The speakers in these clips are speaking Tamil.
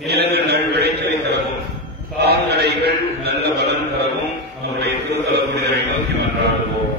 நிலங்கள் நல்விளைச்சலை தரவும் கால்நடைகள் நல்ல பலன் தரவும் நம்முடைய திருத்தலப்புனிதரை நோக்கி மன்றாடுவோம்.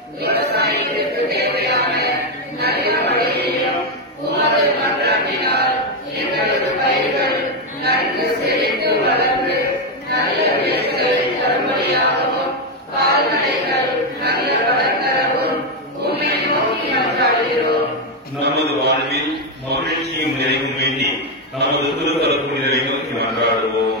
நமது வாழ்வில் மகிழ்ச்சியும் நிறைவும் வேண்டி நமது திருத்தலப்புனிதரை நோக்கி மன்றாடுவோம்.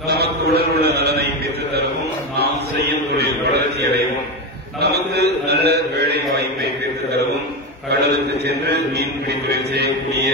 நமக்கு உடலுள்ள நலனை பெற்றுத் தரவும் நாம் செய்யும் தொழில் வளர்ச்சி அடையவும் நமக்கு நல்ல வேலை வாய்ப்பை பெற்றுத் தரவும் கடலுக்கு சென்று மீன் பிடித்தொழில் செய்யக்கூடிய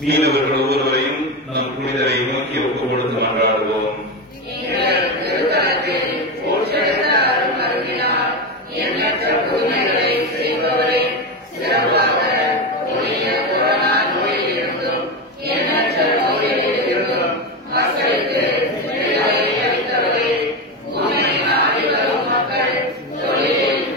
மீனவர்கள் ஒவ்வொருவரையும் நம் புனிதரை நோக்கி ஒப்புக் கொடுத்து மன்றாடுவோம்.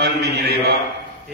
அன்பின் இறைவா,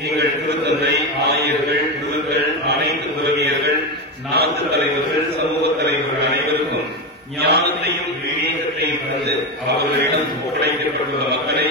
எங்கள் திருத்தந்தை, ஆயர்கள், குருக்கள், அனைத்து உறவியர்கள், நாட்டு தலைவர்கள், சமூக தலைவர்கள் அனைவருக்கும் ஞானத்தையும் விவேகத்தையும் தந்து அவர்களிடம் ஒப்படைக்கப்பட்டுள்ள மக்களை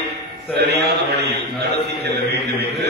சரியான வழியில் நடத்தி செல்ல வேண்டும் என்று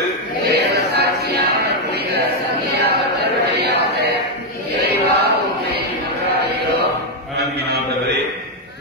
அன்பினாண்டவரே,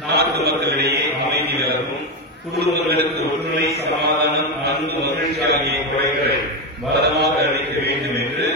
நாட்டு மக்களிடையே அமைதி நிலவும், குடும்பங்களுக்கு ஒற்றுமை, சமாதானம், அன்பு, மகிழ்ச்சி ஆகிய குறைகளை பலமாக அளிக்க வேண்டும் என்று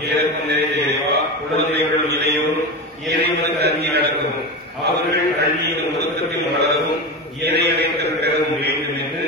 இறைவன் நிறைந்த இறைவா, குழந்தைகளும் இளையோரும் இறைவனுக்கு அஞ்சி நடக்கவும் அவர்கள் கல்வியிலும் ஒழுக்கத்தில் வளரவும் இறைவனைகள் பெறவும் வேண்டும் என்று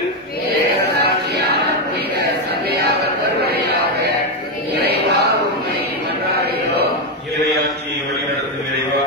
இறையாட்சியை வழிநடத்தும் இறைவா,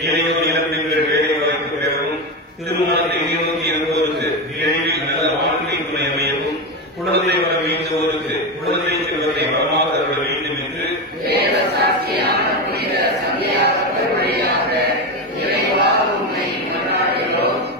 இளையோர் இளம்பெண்கள் வேலை வாய்ப்பு பெறவும் திருமணத்தை நோக்கி இருப்பவருக்கு விரைவில் நல்ல வாழ்க்கை துணை அமையவும் குழந்தை வர வேண்டுவோருக்கு குழந்தை செல்வத்தை வளமாக தர வேண்டும் என்று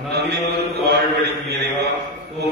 நம்பினோருக்கு வாழ்வழிக்கும் இறைவா,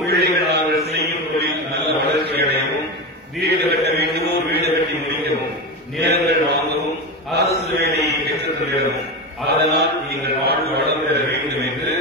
பிள்ளைகள் நாங்கள் செய்யும் தொழில் நல்ல வளர்ச்சி அடையவும் வீடு கட்ட வேண்டுவோர் வீடு கட்டி முடிக்கவும் நிலங்கள் வாங்கவும் அரசு வேலையை பெற்றுத் தரவும் அதனால் எங்கள் வாழ்வு வளம் பெற வேண்டும் என்று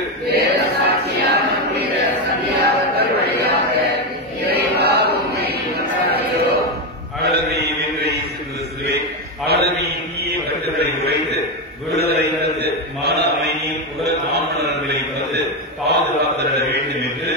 அழகையை வென்றை சிறுவே அழகையின் தீய கட்டுகளை உடைத்து விடுதலை தந்து மன அமைதியும் உடல் ஆணவங்களை தந்து பாதுகாத்து தர வேண்டும் என்று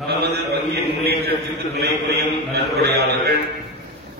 நமது வங்கியின் முன்னேற்றத்திற்கு துணை புரியும் நன்கொடையாளர்கள்,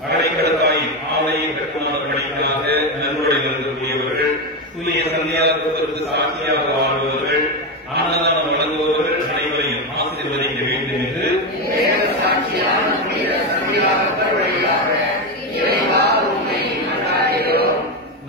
அடைக்கலத்தாயின் ஆலய கட்டுமான பணிக்காக நன்கொடை நல்கக்கூடியவர்கள், புதிய சந்தியாகத்திற்கு சாட்சியாக வாழ்பவர்கள், அன்னதானம் வழங்குபவர்கள் அனைவரையும் ஆசீர்வதிக்க வேண்டும் என்று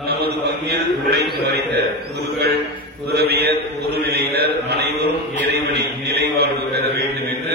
நமது வங்கியில் உழைத்து வைத்த புதுக்கள், உதவியர், பொதுநிலையினர் அனைவரும் இறைவனின் நிலைவாழ்வு பெற வேண்டும் என்று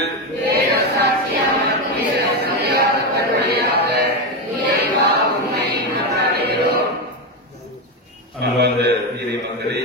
அன்பார்ந்த இறை மக்களே,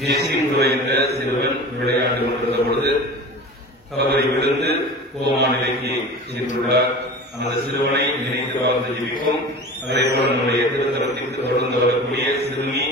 ஜெசிபுரோ என்ற சிறுவன் விளையாண்டு கொண்டிருந்த பொழுது தவறி விழுந்து கோமா நிலைக்கு சென்றுள்ளார். அந்த சிறுவனை நினைத்து வாழ்ந்து ஜெபிப்போம். அதேபோல நம்முடைய திருத்தலத்திற்கு தொடர்ந்து வரக்கூடிய சிறுமி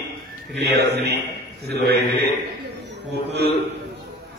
கிரியாசினி சிறு வயதிலே உப்பு,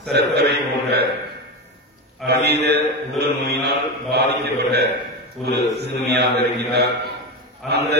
சர்க்கரை போன்ற அதீத உடல் நோயினால் பாதிக்கப்பட்ட ஒரு சிறுமியாக இருக்கிறார். அந்த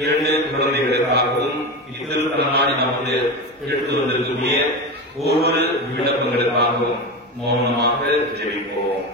2 குழந்தைகளுக்காகவும் இத்திருப்ப நாள் நமது எடுத்து வந்திருக்கக்கூடிய ஒவ்வொரு விண்ணப்பங்களுக்காகவும் மௌனமாக ஜெபிப்போம்.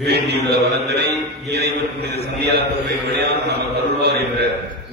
வேண்டியுள்ள வளங்களை இறைவன் புனித சந்தியாகவர்களை வழியாக நாம் அருள்வார் என்ற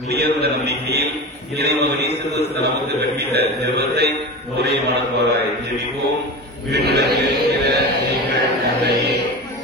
உயர்ந்த நம்பிக்கையில் இறைவன் இயேசு கிறிஸ்து நமக்கு கற்பித்த ஜெபத்தை ஒரே மனதாய் ஜெபிப்போம். வீடுகளில் இருக்கிற எங்கள் தந்தையே,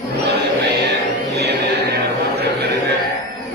உமது பெயர் உயர்ந்து என போற்றப் பெறுக.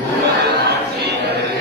உமது ஆட்சி வருக.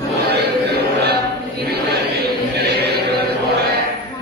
உமது திருவுளம் விண்ணுலகில் நிறைவேறுவது போல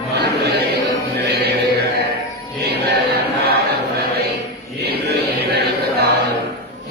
மண்ணுலகிலும் நிறைவேறுக. எங்கள் அன்றாட உணவை இன்று எங்களுக்கு தாரும்.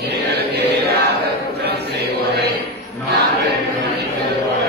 எங்களுக்கு எதிராக குற்றம் செய்வோரை நாங்கள் மன்னிப்பது போல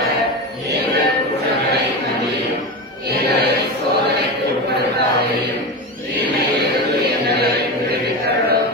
எங்கள் குற்றங்களை மன்னியும். எங்களை சோதனைக்கு உட்படுத்தாதேயும், தீமையிலிருந்து எங்களை விடுவித்தருளும்.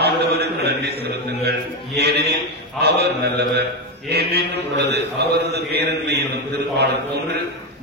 ஆண்டவருக்கு நன்றி செலுத்துங்கள், ஏனெனில் அவர் நல்லவர். ஏனென்றும் உள்ளது அவரது பேரன்பு என்னும் திருப்பாடல் போன்று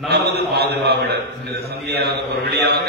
நமது பாதுகாவலர் இந்த சந்தியாகவர் வழியாக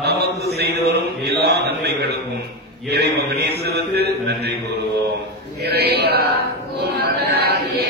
நமக்கு செய்து வரும் எல்லா நன்மைகளுக்கும் இறைவன் இயேசுவுக்கு நன்றி கூறுவோம். இறைவா, உம் மகனாகிய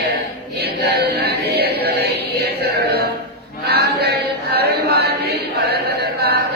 எங்கள் நன்றியர்களை ஏற்றருளும். நாங்கள் அருள்வாழ்வில் வளர்வதற்காக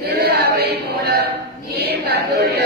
திரு அவை மூலம் நீர் தந்துள்ள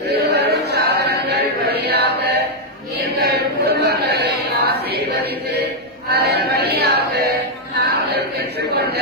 திருவருட் சாதனங்கள் வழியாக எங்கள் குடும்பங்களை ஆசீர்வதித்து அதன் வழியாக நாங்கள் பெற்றுக்கொண்ட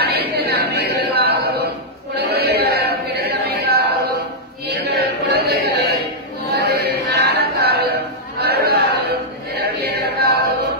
அனைத்து நன்மைகளுக்காகவும் குழந்தைகளும் பிறந்தமைக்காகவும் எங்கள் குழந்தைகளை உமது ஞானத்தாலும் அருளாலும் நிரப்பியதற்காகவும்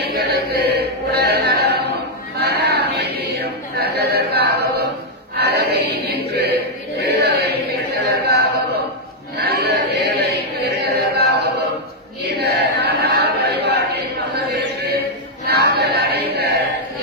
எங்களுக்கு உடல் நலமும் மன அமைதியும் தந்ததற்காகவும் அழகை நின்று விடுதலை பெற்றதற்காகவும் நல்ல வேலை பெற்றதற்காகவும் இந்த நன்னாள் வழிபாட்டில் பங்கு பெற்று நாங்கள் அடைந்த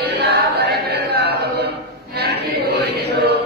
எல்லா வரங்களுக்காகவும் நன்றி கூறுகின்றோம்.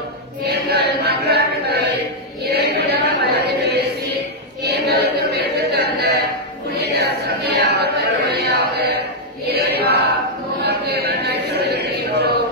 எங்கள் மன்றாட்டுகளை இறைவனிடம் வழங்கி பேசி எங்களுக்கு பெற்றுத் தந்த புனித சந்தியாகவர் வழியாக இறைவா உமக்கு நன்றி செலுத்துகிறோம்.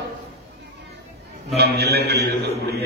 நம் இல்லங்களில் இருக்கக்கூடிய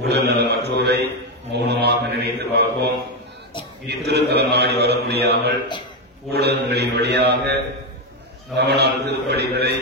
உடல் நலமற்றோரை மௌனமாக நினைத்து பார்ப்போம். இத்திருத்தலம் நாடி வர முடியாமல் ஊடகங்களின் வழியாக நவநாள் திருப்படிகளை,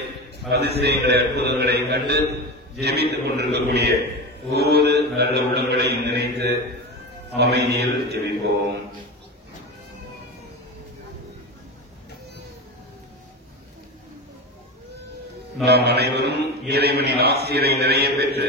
அதிசயங்களை, அற்புதங்களை கண்டு ஜெபித்துக் கொண்டிருக்கக்கூடிய ஒவ்வொரு நல்ல உள்ளங்களையும் நினைத்து அமைதியில் ஜெபிப்போம். நாம் அனைவரும் இறைவனின் ஆசிரியரை நிறைய பெற்று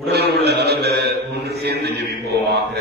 உடலில் உள்ள நலம் பெற ஒன்று சேர்ந்து ஜெபிப்போமாக.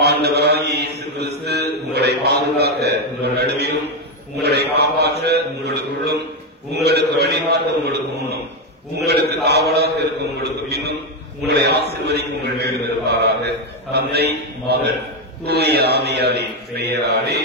ஆண்டவராகிய இயேசு கிறிஸ்து உங்களை பாதுகாக்க உங்கள் நடுவிலும், உங்களை காப்பாற்ற உங்களுக்குள்ளும், உங்களுக்கு வழிகாட்ட உங்களுக்கு முன்னும், உங்களுக்கு காவலாக இருக்க உங்களுக்கு பின்னும், உங்களை ஆசீர்வதிக்க உங்கள் மேலும் இருப்பாராக. தந்தை, மகன், தூய ஆவியாரின் பெயராலே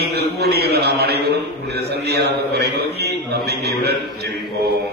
இங்கு கூடியுள்ள நாம் அனைவரும் புனித சந்தியாகவரை நோக்கி நம்பிக்கையுடன் ஜெபிப்போம்.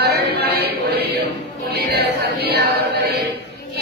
அருள்மழை பொழியும் புனித சந்தியாகவரை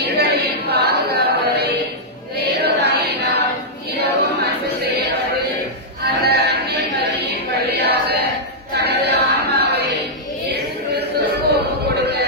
எங்களின் பாதுகாவலை வேறொராயினால் மிகவும் அன்பு செய்யப்பட்டு அந்த அன்னை மரியின் வழியாக தனது ஆன்மாவை இயேசு கிறிஸ்துவுக்கு ஒப்புக் கொடுத்த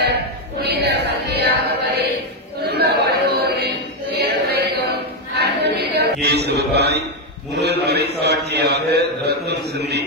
புனித சந்தியாகவரை துன்பப்படுவோரின் துயர்வைக்கும் அன்புமிக்க இயேசுவாய் முதல் மறைசாட்சியாக ரத்தம் சிந்தி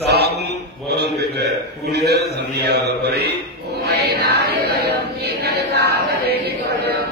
சாகும் வரம் பெற்ற புனித சந்தியாகவரை உம்மை நாடுகளும் எங்களுக்காக வேண்டிக் கொள்ளும்.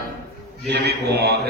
ஜெபிப்போமாக.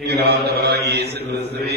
எங்கள் ஆண்டவராகிய இயேசு கிறிஸ்துவே,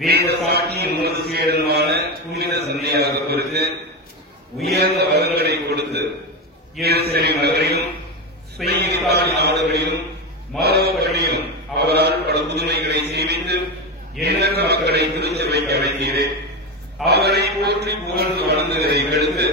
வேத சாட்சியின் உமது சீடனுமான புனித சந்தியாகவருக்கு உயர்ந்த வரங்களை கொடுத்து எருசலேம் நகரிலும் ஸ்பெயின் இத்தாலி நாடுகளிலும் மரபப்பள்ளியிலும் அவரால் பல புதுமைகளை சேவித்து எண்ணற்ற மக்களை திருச்சபைக்கு அழைத்தீரே. அவரை போற்றி புகழ்ந்து வணங்குகிற எங்களுக்கு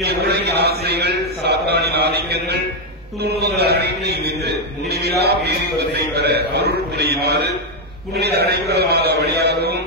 இவ்வுலகின் ஆசைகள், சாத்தானின் ஆதிக்கங்கள், துன்பங்கள் அனைத்தையும் விட்டு முடிவிலா பேரின்பத்தை பெற அருள் புரியுமாறு புனித அழைப்பதமாக வழியாகவும்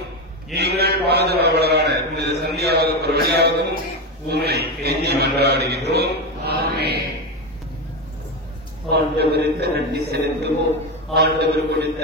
எங்கள் பாதுகாவலரான புனித சந்தியாவுக்கு வழியாகவும் உண்மை கெஞ்சி மன்றாடுகின்றோம். ஆண்டவருக்கு நன்றி செலுத்துவோம். ஆண்டவர் கொடுத்த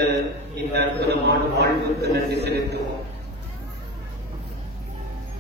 இந்த அற்புதமான வாழ்வுக்கு நன்றி செலுத்துவோம்.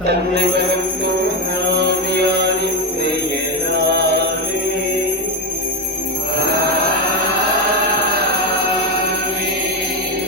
தன்னை வளர்த்தோர் ஞானியாரின் பெயராலே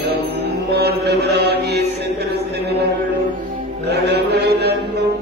நம் ஆண்டவராகிய இயேசு கிறிஸ்துவின் கடவுளின் அன்பும்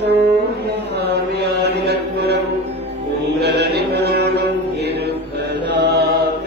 தூய ஆவியாரின் நட்புறவும் உங்கள் அனைவரோடும் இருப்பதாக.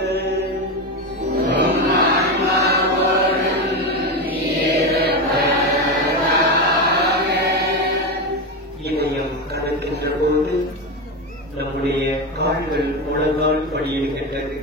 இதயம் கலக்கின்ற போது நம்முடைய கால்கள் முழங்கால் படியிடுகின்றது.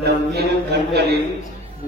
நம் இரு கண்களில்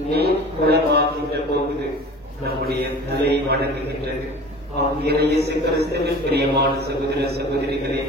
நீர் குளமாகின்ற போது நம்முடைய தலை வணங்குகின்றது. இயேசு கிறிஸ்துவில் பிரியமான சகோதர சகோதரிகளே,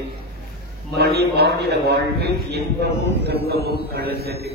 மணி மாநில வாழ்வில் இன்பமும் துன்பமும் கலந்தது.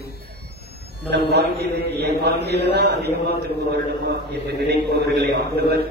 நம் வாழ்க்கையிலே என் வாழ்க்கையில்தான் அதிகமா திரும்ப வேண்டுமா என்று நினைப்பவர்களை ஆண்டவர்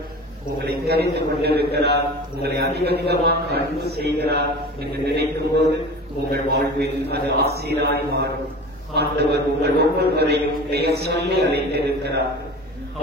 உங்களை தெரிந்து கொண்டிருக்கிறார், உங்களை அதிகமாக அன்பு செய்கிறார் என்று நினைக்கும் போது உங்கள் வாழ்வில் அது ஆசீராய் மாறும். ஆண்டவர் உங்கள் ஒவ்வொருவரையும் பெயர் சொல்லி அழைத்திருக்கிறார்.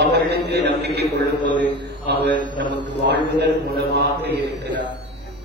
அவரிடத்தில் நம்பிக்கை கொள்ளும் போது அவர் நமக்கு வாழ்வுகள் மூலமாக இருக்கிறார்.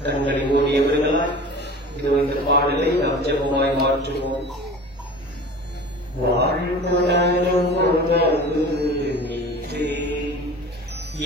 கண்களை ஓடியவர்களாய் இதோ இந்த பாடலை நாம் ஜெபமாய் மாற்றுவோம். வாழ்வுடனும் உணர்வு நீரே,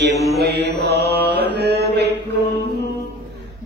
எம்மை வாழ வைக்கும்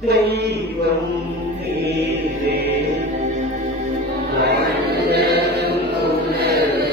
தெய்வம் நீரே. வாழ்வுடனும் உணர்வு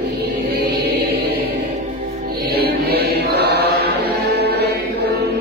நீரே, எம்மை வாழ வைக்கும்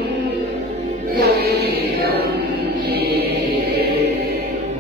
தெய்வம் நீரே.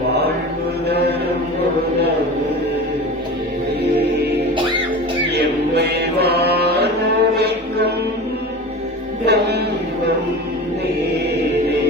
வாழ்வுடனும் உணர்வு எம்மை வாழ வைக்கும் தெய்வம் நீரே.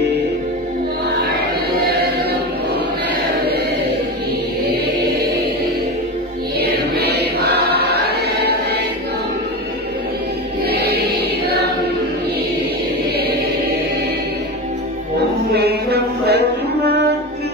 உம்மிடம் வருவாக்கு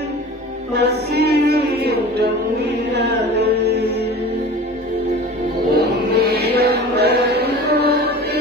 பசி என்றும் இராது. உம்மிடம் வருவாக்கு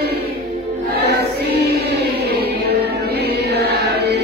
பசி என்றும் இராது.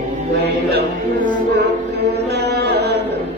உம்மை நம்புவோர்க்கு நாளும்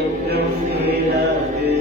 என்றும் இராது.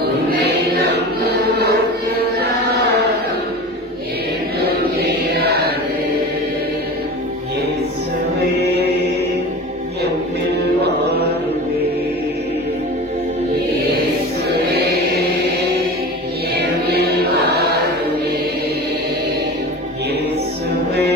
உம்மை நம்புவோர்க்கு நாளும் என்றும் இராது. இயேசுவே எம்மில் வாருமே. இயேசுவே எம்மில் வாருமே. இயேசுவே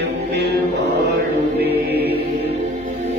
எம்மில் வாருமே.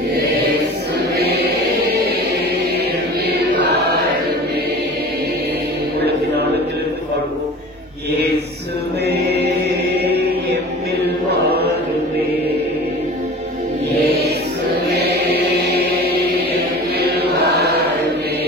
இயேசுவே எம்மில் வாருமே. உள்ளத்தின் ஆழத்திலிருந்து பாடுவோம். இயேசுவே எம்மில் வாருமே. இயேசுவே எம்மில் வாருமே.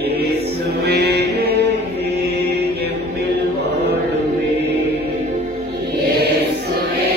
இயேசுவே எம்மில் வாருமே. இயேசுவே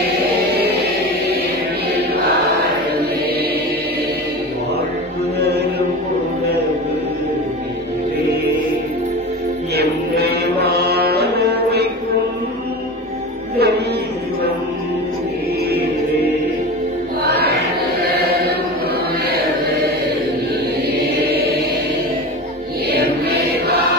எம்மில் வாருமே. வாழ்வுதலும் உணர்வு நீரே, எம்மை வாழ வைக்கும் தெய்வம் நீரே.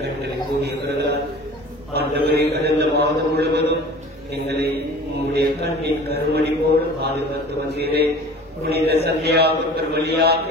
கண்களை கூடியவர்களால் ஆண்டவரை கடந்த மாதம் முழுவதும் எங்களை உங்களுடைய கண்ணின் கருமணி போல பாதுகாத்து வந்தீரே. புனித சந்தியாவுக்கு வழியாக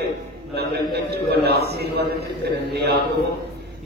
நாங்கள் பெற்றுக்கொண்ட ஆசீர்வாதத்திற்கு நன்றியாகவும்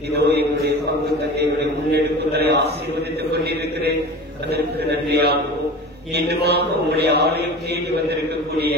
இதோ எங்களுடைய பங்கு தந்தையுடைய முன்னெடுப்புகளை ஆசீர்வதித்துக் கொண்டிருக்கிறேன். அதற்கு நன்றியாகவும் இன்னுமாக உங்களுடைய ஆலயம் தேடி வந்திருக்கக்கூடிய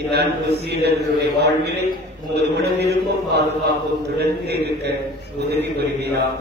இந்த அன்பு சீடர்களுடைய வாழ்விலை உங்கள் உடனிருக்கும் பாதுகாப்பும் தொடர்ந்து இருக்க உதவி புரிவீராக.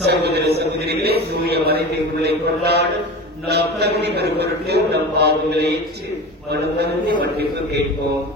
சகோதர சகோதரிகளே, சூரிய மறைத்தை உள்ளே கொண்டாடும் நாம் தகுதி பெறும் பொருட்டு நம் பாவங்களை ஏற்று மனமருந்தி மன்னிப்பு கேட்போம்.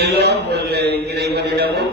எல்லாம் வல்ல இறைவனிடமும்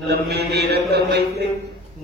நம்மீது இரக்கம் வைத்து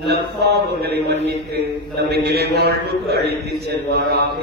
நற்பாவங்களை மன்னித்து நம்மை நிறைவாழ்வுக்கு அழைத்து செல்வாராக.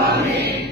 ஆமென்.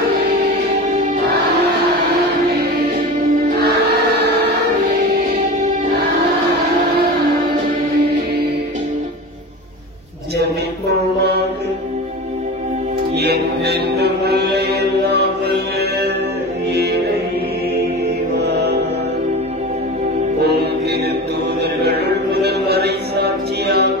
தூதர்களுள் முதல் வரை சாட்சியாக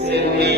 சென்னை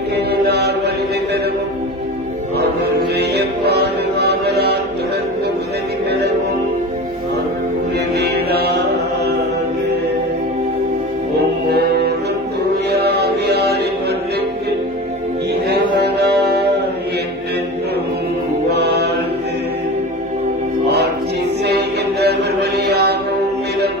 புனிதர்கள் வழியாக உம்மிடம்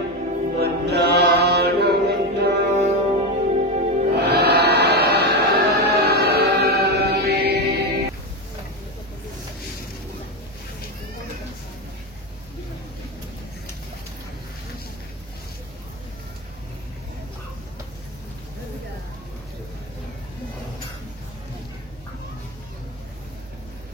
மன்றாடுகின்றோம்.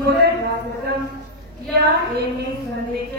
முதல் வாசகம். யார் என்னை சந்திக்க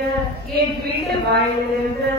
என் வீட்டு வாயிலிருந்து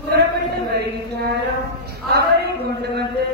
புறப்பட்டு வருகின்றாரோ அவரை கொண்டு வந்து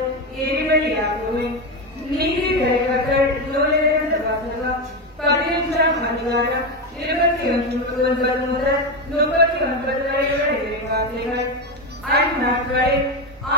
எரிவழியாக்குவேன். நீதி தலைவர்கள் நூலிலிருந்து வாசகம். 11ஆம் அதிகாரம் 21 முதல் 39 வரையுள்ள இறைவார்த்தைகள். அந்நாட்களில்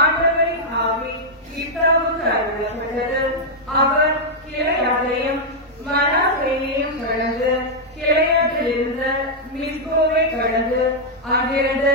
ஆண்டவரின் ஆவி இத்தாவுக்கு அருளப்பட்டது. அவர் கிளையாதையும் மனாசேயையும் கடந்து கிளையாதிலிருந்த மிஸ்போவை கடந்து அங்கிருந்து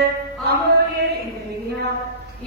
அமோரியரை நெருங்கினார்.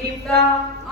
இத்தா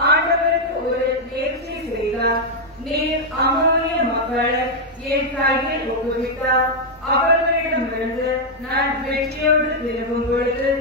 ஆண்டவருக்கு ஒரு நேர்ச்சி செய்தார். நீர் அமோரிய மக்களை என் கையில் ஒப்புவித்தார். அவர்களிடமிருந்து நான் வெற்றியோடு திரும்பும் பொழுது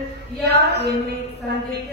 யார் என்னை சந்திக்க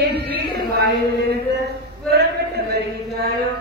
என் வீட்டு வாயிலிருந்து புறப்பட்டு வருகின்றாரோ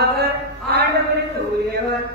அவர் ஆண்டவருக்கு உரியவர்.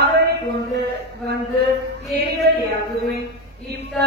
அவரை கொண்டு வந்து எரிவழியாக்குவேன். இப்தா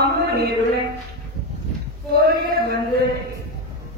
அம்மோனியருடன்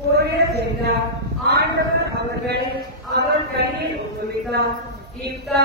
போரிட சென்றார். ஆண்டவர் அவர்களை அவர் கையில் ஒப்புவித்தார். இப்தா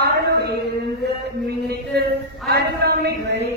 ஆரோவிலிருந்து மின்னிட்டு அருகாமை வரை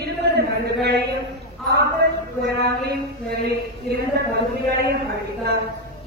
20 நகர்களையும் ஆபத் குராமின் வரை 2 பகுதிகளையும் அழித்தார்.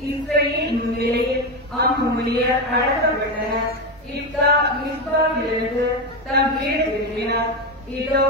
இஸ்ரேல் முன்னிலையில் அம்மோனியர் அடக்கப்பட்டனர். இப்தா மிஸ்பாவிலிருந்து தம் வீடு திரும்பினார். இதோ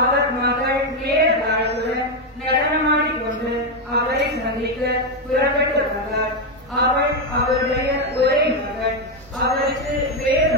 அவர் மகள் மேலதாளத்துடன் நடனமாடிக்கொண்டு அவரை சந்திக்க புறப்பட்டு வந்தார். அவள் அவருடைய ஒரே மகள். அவருக்கு வேறு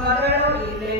மகளோ இல்லை.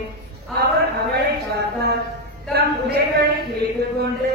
அவர் அவளை பார்த்தார். தம் உடைகளை கிழித்துக் கொண்டு,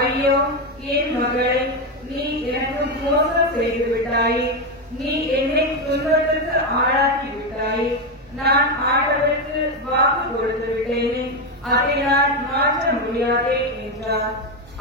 ஐயோ என் மகளை, நீ எனக்கு மோசம் செய்து விட்டாயே, நீ என்னை துன்பத்திற்கு ஆளாக்கி விட்டாயே. நான் ஆண்டவருக்கு வாக்கு கொடுத்து விட்டேனே, அதை நான் மாற்ற முடியாதே என்றார்.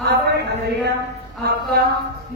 அவள் அவரிடம், அப்பா,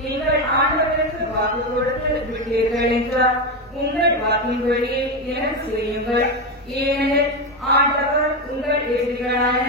நீங்கள் ஆண்டவருக்கு வாக்கு கொடுத்து விட்டீர்கள் என்றால் உங்கள் வாக்கின்படியே எனக்கு செய்யுங்கள். ஏனெனில் ஆண்டவர் உங்கள் எதிரிகளான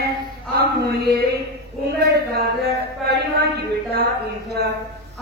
அம்மோனியரை உங்களுக்காக பழிவாங்கிவிட்டார் என்றார்.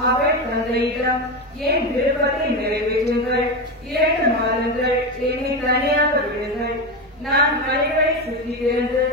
அவள் தந்தையிடம், என் விருப்பத்தை நிறைவேற்றுங்கள். 2 மாதங்கள் என்னை தனியாக விடுங்கள். நான் மலைகளை சுற்றி திறந்து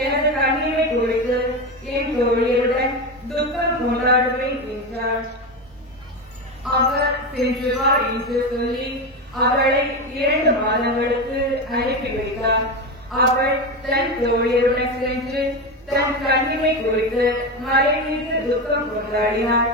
எனது கண்ணீரை குடித்து என் தோழியருடன் துக்கம் கொண்டாடுவேன் என்றார். அவர் சென்று வா என்று சொல்லி அவளை 2 மாதங்களுக்கு அனுப்பி வைத்தார். அவள் தன் தோழியருடன் சென்று தன் கண்ணீரை குடித்து மலை மீது துக்கம் கொண்டாடினாள்.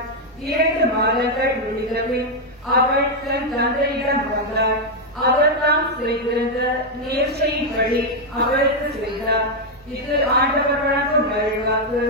2 மாதங்கள் முடிந்தபின் அவள் தன் தந்தையிடம் வந்தார். அவர் தாம் செய்திருந்த நேர்ச்சையின்படி அவளுக்கு செய்தார். இது ஆண்டவர் வழங்கும் அருள்வாக்கு.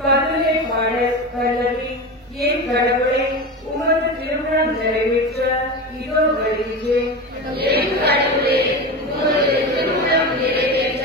பதுமை பாடல் பல்லவி. என் கடவுளே, உமது திருமணம் நிறைவேற்ற இதோ வருகின்றேன். என் கடவுளே, உமது திருமணம் நிறைவேற்ற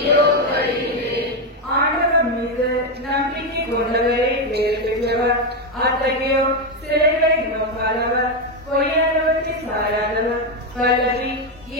இதோ வருகின்றேன். ஆண்டவர் மீது நம்பிக்கை கொண்டவரே பெயர் பெற்றவர். அத்தகையோர் சிலைகளை நோக்காதவர், பொய்யானவற்றை சாராதவர். பல்லவி.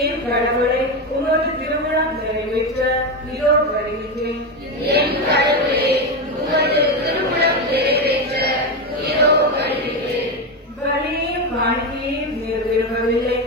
என் கடவுளே, உமது திருமணம் நிறைவேற்ற இதோ வருகின்றேன். என் கடவுளே, உமது திருமணம் நிறைவேற்ற இதோ வருகின்றேன். பலியையும் காணிக்கையையும் நீர் விரும்பவில்லை.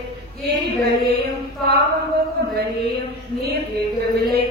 என் பலியையும் பாவம் போக்கும் பலியையும் நீர் கேட்கவில்லை.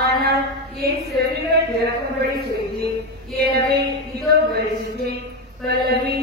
ஆனால் என் செவிகள் திறக்கும்படி செய்தீர். எனவே இதோ வருகின்றேன். பல்லவி.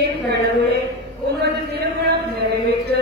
என் கடவுளே, உமது திருமணம் நிறைவேற்ற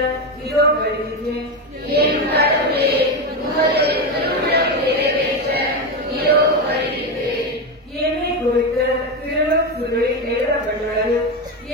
இதோ வருகின்றேன். என் கடவுளே, உமது திருமணம் நிறைவேற்ற இதோ வருகின்றேன். என்னை குறித்து திருவச்சுருளில் எழுதப்பட்டுள்ளது.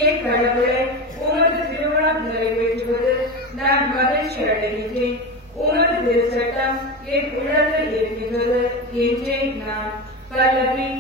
என் கடவுளே, உமது திருமணம் நிறைவேற்றுவது நான் மகிழ்ச்சி அடைகின்றேன். உமது திருச்சட்டம் என் உள்ளத்தில் இருக்கின்றது என்றேன் நான். பல்லவி.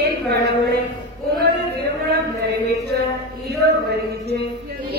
என் கடவுளே, உமது திருமணம் நிறைவேற்ற இதோ வருகின்றேன்.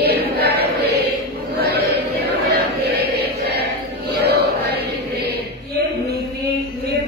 என் கடவுளே, உமது திருமணம் நிறைவேற்ற இதோ வருகின்றேன். என் நீதியை நீர்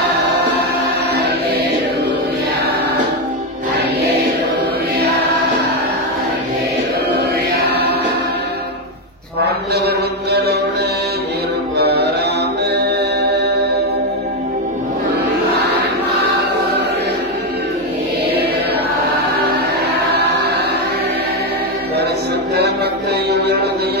பரிசுத்த மத்தேயு எழுதிய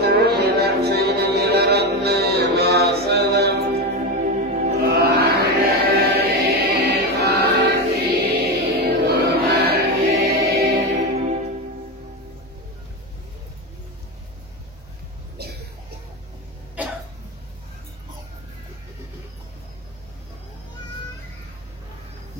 தூய நற்செய்தியிலிருந்து வாசகம்.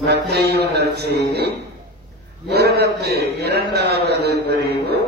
மத்தேயு நற்செய்தி 22வது பிரிவு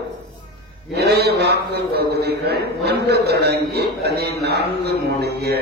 இறை வாக்கு பகுதிகள் 1 தொடங்கி 14 முடிய.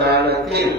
காலத்தில்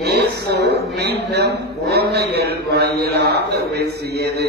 இயேசு மீண்டும் உவமைகள் வாயிலாக பேசியது.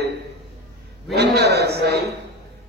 விண்ணரசை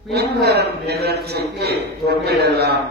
பின்வரும் நிகழ்ச்சிக்கு ஒப்பிடலாம்.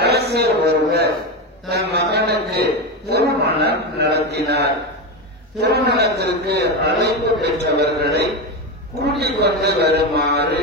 அரசர் ஒருவர் தன் மகனுக்கு திருமணம் நடத்தினார். திருமணத்திற்கு அழைப்பு பெற்றவர்களை கூட்டிக் கொண்டு வருமாறு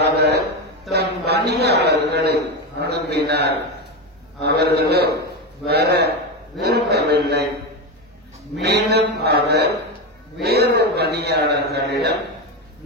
அவர் தம் பணியாளர்களை அனுப்பினார். அவர்களோ வர விரும்பவில்லை. மீண்டும் அவர் வேறு பணியாளர்களிடம்,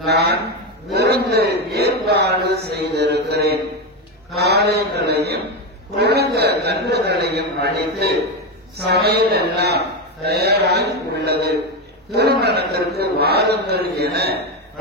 நான் விருந்து ஏற்பாடு செய்திருக்கிறேன், காளைகளையும் கொழுந்த கன்றுகளையும் அடித்து சமையலெல்லாம் தயாராய் உள்ளது, திருமணத்திற்கு வாருங்கள் என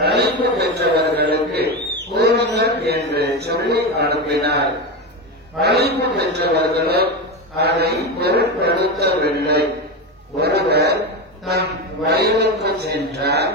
அழைப்பு பெற்றவர்களுக்கு கூறுங்கள் என்று சொல்லி அனுப்பினார். அழைப்பு பெற்றவர்களோ அதை பொருட்படுத்தவில்லை. ஒருவர் தம் வயலுக்கு சென்றார்,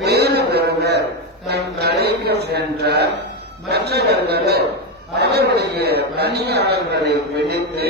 வேறு ஒருவர் தம் கடைக்கு சென்றார். மற்றவர்களோ அவருடைய பணியாளர்களை பிடித்து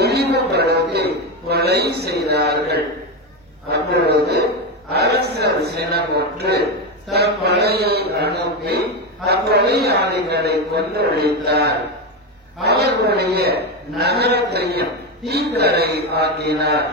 இழிவுபடுத்தி கொலை செய்தார்கள். அப்பொழுது அரசர் சினமுற்று தம் படையை அனுப்பி அக்கொலையாளிகளை கொன்றொழித்தார். அவர்களுடைய நகரத்தையும் தீக்கரை ஆக்கினார்.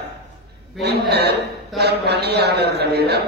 பின்னர் தம் பணியாளர்களிடம்,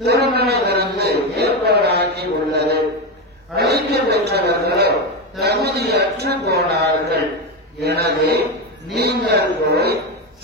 திருமண விருந்து ஏற்பாடாகி உள்ளது, அழைக்க பெற்றவர்களோ தகுதியற்று போனார்கள். எனவே நீங்கள் போய்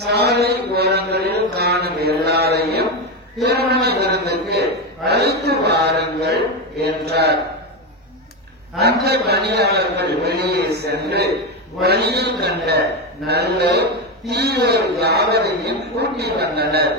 சாலை ஓரங்களில் காணும் எல்லாரையும் திருமண விருந்துக்கு அழைத்து வாருங்கள் என்றார். அந்த பணியாளர்கள் வெளியே சென்று வழியில் கண்ட நல்ல தீயோர் யாவரையும் கூட்டி வந்தனர்.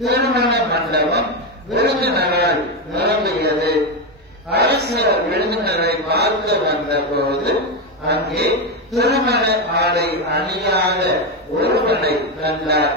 திருமண மண்டபம் விருந்தினரால் நிரம்பியது. அரசர் விருந்தினரை பார்க்க வந்த போது அங்கே திருமண ஆடை அணியாத ஒருவனை கண்டார்.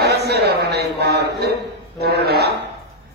அரசர் அவனை பார்த்து, தோழா,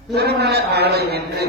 திருமண ஆடையின்றி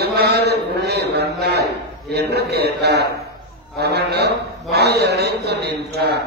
எவ்வாறு உள்ளே வந்தாய் என்று கேட்டார். அவனோ வாயடைத்து நின்றான்.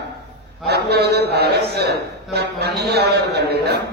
அப்போது அரசர் தம் பணியாளர்களிடம்,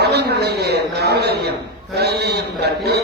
அவனுடைய காலையும் கையையும் கட்டி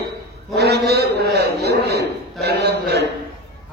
புறமே உள்ள இருளில் தள்ளுங்கள்,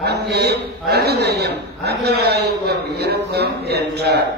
அங்கே அழுகையும் அங்கலாய்ப்பும் இருக்கும் என்றார்.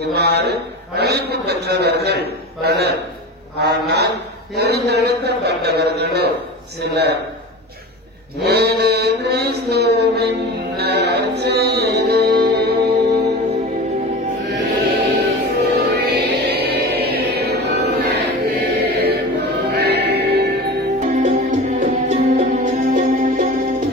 இவ்வாறு அழைப்பு பெற்றவர்கள் பலர், ஆனால் தேர்ந்தெடுக்கப்பட்டவர்களோ சிலர். கிறிஸ்துவின் நற்செய்தி.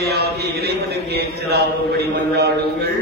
தந்தையாகிய இறைவனுக்கு ஏற்றலாகும்படி மன்றாடுங்கள்.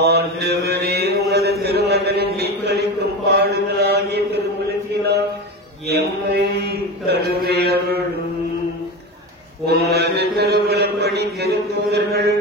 ஆண்டவரே, உமது திருமகனின் மீட்பளிக்கும் பாடுகளாகிய திருமுழுக்கினால் எம்மை கருவை அருளும். உமது திருவுளப்படி திருத்தூதர்கள்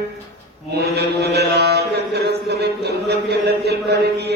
முதலாக கிறிஸ்துவின் துன்பக் கிண்ணத்தில் பருகிய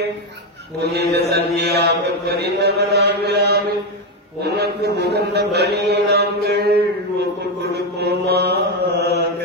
புனித சந்தியாக பதிந்தவனாய் விழாவில் உனக்கு உகந்த பலியை நாங்கள் ஒப்புக் கொடுப்போமாக.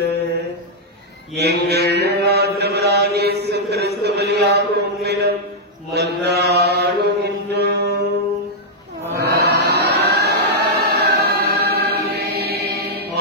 எங்கள் ஆண்டவராகிய இயேசு கிறிஸ்து வழியாக உம்மிடம் மன்றாடுகின்றோம்.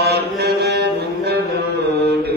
ஆண்டவர் உங்களோடு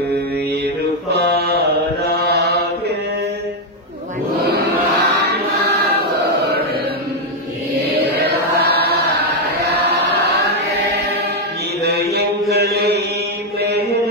இருப்பாராக. இதயங்களை மேலே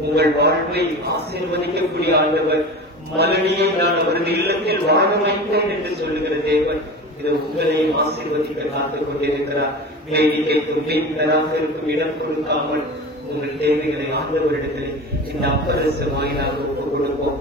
உங்கள் வாழ்வை ஆசீர்வதிக்கக்கூடிய ஆண்டவர் மலடியை நான் அவரது இல்லத்தில் வாழ வைத்தேன் என்று சொல்லுகிற தேவன் இது உங்களையும் ஆசீர்வதிக்க காத்துக் கொண்டிருக்கிறார். வேடிக்கைக்கும் பெண்களாக இருக்கும் இடம் கொடுக்காமல் உங்கள் தேவைகளை ஆண்டவரிடத்தில் இந்த அப்பரசு வாயிலாக ஒப்புக் கொடுப்போம்.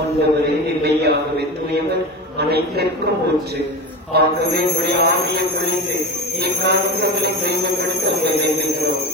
ஆண்டவரே மெய்யாகவே தூயவர் அனைத்திற்கும் ஊற்று. ஆகவே உங்களுடைய ஆவியை பொழிந்து இக்காரியங்களை கைமைப்படுத்த நினைக்கிறோம்.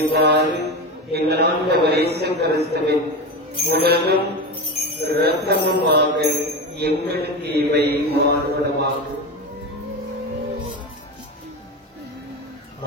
இவ்வாறு எங்கள் ஆண்டவர் இயேசு கிறிஸ்துவின் உடலும் இரத்தமுமாக எங்களுக்கு இவை மாறுபடமாகும்.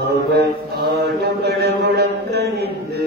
அவர் ஆடம்பர முழங்கணிந்து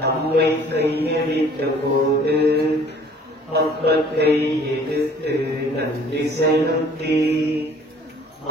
நம்மை கையளித்த போது அப்பத்தை எடுத்து நன்றி செலுத்தி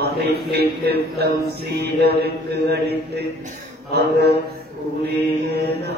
அதை கேட்டு தம் சீடருக்கு அளித்து அவர் கூறியதாவது,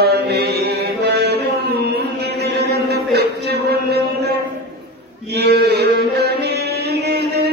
அனைவரும் இதிலிருந்து பெற்றுக் கொள்ளுங்கள், ஏனெனில் இது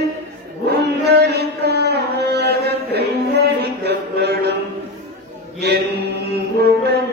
உங்களுக்காக கையளிக்கப்படும் என் உடல்.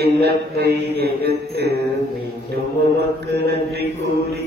எண்ணத்தை எடுத்து மீண்டும் உமக்கு நன்றி கூறி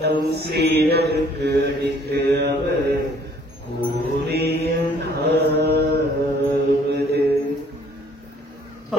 தம் சீடருக்கு அளித்து அவர் கூறியதாவது,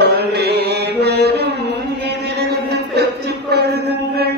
அனைவரும் இதிலிருந்து பெற்றுக் கொள்ளுங்கள்,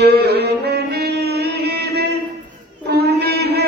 ஏனெனில் இது புனித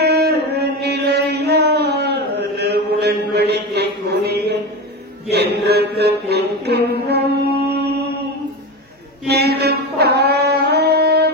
நிலையான உடன்படிக்கைக்குரிய இது பாவமன்னிப்புக்கென்று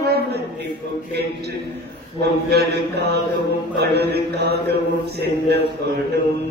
உங்களுக்காகவும் பலருக்காகவும் செல்லப்படும்.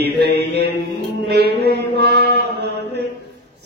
இதை என் நினைவாக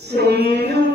செய்யுங்கள்.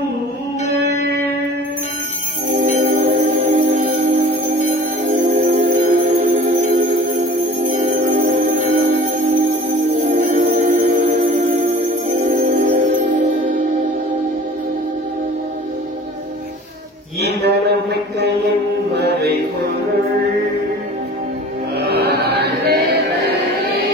நம்பிக்கையின் மறைபொருள்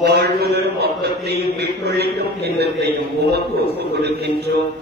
வாழ்வதரும் அப்பத்தையும் மீட்பளிக்கும் எண்ணத்தையும் உமக்கு ஒப்புக் கொடுக்கின்றோம்.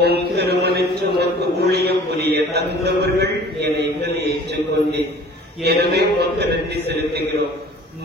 உம் திருமணத்து உமக்கு ஊழியம் புரிய தகுந்தவர்கள் என எங்களை ஏற்றுக்கொண்டு எனவே உமக்கு நன்றி செலுத்துகிறோம்.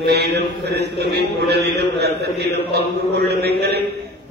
மேலும் கிறிஸ்துவின் உடலிலும் ரத்தத்திலும் பங்கு கொள்ளும் எங்களை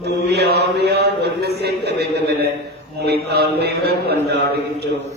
தூய ஆவியால் ஒன்று சேர்க்க வேண்டும் என உம்மை தாழ்மையுடன் கொண்டாடுகின்றோம்.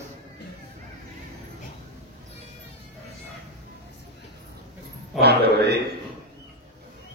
ஆண்டவரே,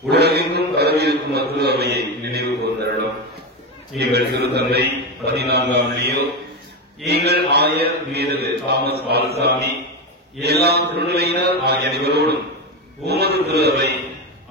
உலகெங்கும் பரவியிருக்கும் மற்றொரு அவையை நினைவு கூர்ந்தருளும். எங்கள் திருத்தந்தை 14ஆம் லியோ, எங்கள் ஆயர் மேதகு தாமஸ் பால்சாமி, எல்லா திருநிலையினர் ஆகிய அனைவரோடும் உமது திரு அவை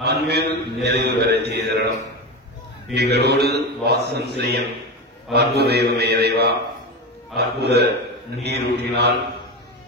அன்பில் நிறைவு பெறச் செய்தருளும். எங்களோடு வாசம் செய்யும் அற்புத தெய்வமே இறைவா, அற்புத நீரூற்றினால்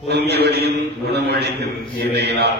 பொங்கிய வழியும் குணமளிக்கும் எண்ணெயினால்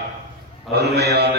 அருமையான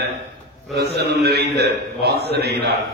பிரசன்னம் நிறைந்த வாசனையினால்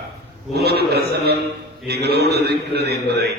உமது பிரசன்னம் எங்களோடு இருக்கிறது என்பதை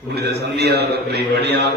புனித சந்தியாகங்களை வழியாக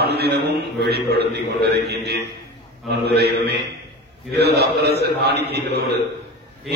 அனுதினமும் வெளிப்படுத்திக் கொண்டிருக்கின்றேன். அன்பு தெய்வமே, இரவு அப்பரச காணிக்கைகளோடு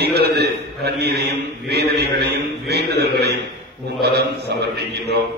எங்களது கண்ணீரையும் வேதனைகளையும் வேண்டுதல்களையும் உம்பலம் சமர்ப்பிக்கின்றோம்.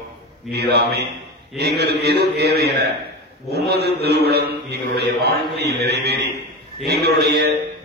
நீராமே எங்களுக்கு எது தேவை என உமது திருவுளம் எங்களுடைய வாழ்க்கையில் நிறைவேறி எங்களுடைய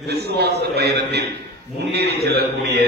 விசுவாச பயணத்தில் முன்னேறி செல்லக்கூடிய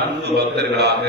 அன்பு பக்தர்களாக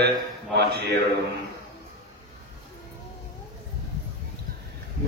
மாற்றியறலும்.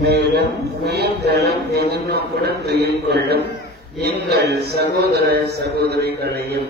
மேலும் உயர்தளம் எதிர்நோக்குடன் துயில் கொள்ளும் எங்கள் சகோதர சகோதரிகளையும்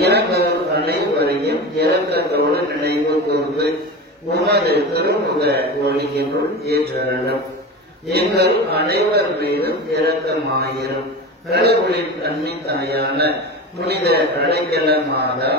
இறந்தோர் அனைவரையும் இரக்கத்தோடு நினைவு கூர்ந்து உமது திருமுக ஒளியினுள் ஏற்றருளும். எங்கள் அனைவர் மீதும் இரக்கமாயிரும். கடவுளின் அன்னை தாயான புனித அடைக்கல மாதா,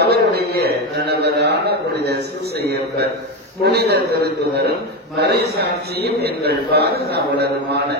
அவருடைய கணவரான புனித சூசையப்பர், புனித திருத்துவரும் மறைசாட்சியும் எங்கள் பாதுகாவலருமான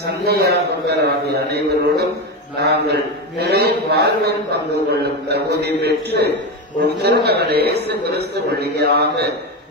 சந்தையாபர் ஆகிய அனைவரோடும் நாங்கள் நிறை வாழ்வில் பங்கு கொள்ளும் தகுதி பெற்று உன் திருமகன் இயேசு கிறிஸ்து வழியாக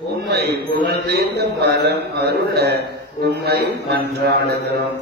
உம்மை புகழ்ந்தேந்தும் வரம் அருள உம்மை மன்றாடுகிறோம்.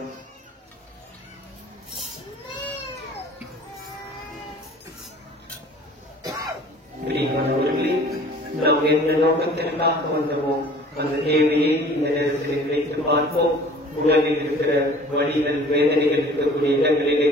நாம் எந்த நோக்கத்திற்காக வந்தோமோ அந்த தேவையை இந்த நேரத்தில் வைத்து பார்ப்போம். உடலில் இருக்கிற வலிகள், வேதனைகள் இருக்கக்கூடிய இடங்களிலே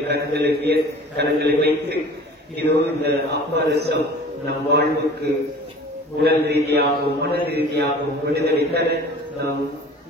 கரங்களை வைத்து இதோ இந்த அப்பரசம் நம் வாழ்வுக்கு உடல் ரீதியாகவும் மன ரீதியாகவும் விடுதலை தர நாம்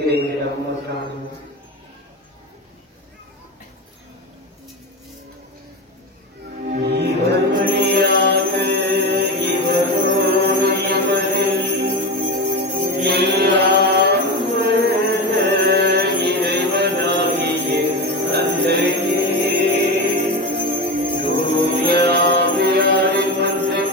இறைவனிடம் மன்றாடுவோம்.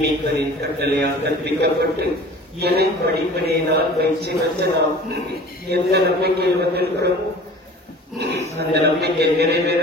மீட்பரின் கட்டளையால் கற்பிக்கப்பட்டு என்னை படிப்படியினால் பயிற்சி பெற்ற நாம் எந்த நம்பிக்கையில் வந்திருக்கிறோமோ அந்த நம்பிக்கை நிறைவேற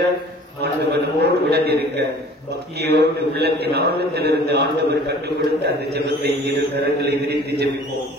ஆண்டவர் நம்மோடு விளந்திருக்க பக்தியோடு உள்ளத்தின் ஆழத்திலிருந்து ஆண்டவர் கற்றுக் கொடுத்த அந்த ஜெபத்தை இரு கரங்களை விரித்து ஜெபிப்போம்.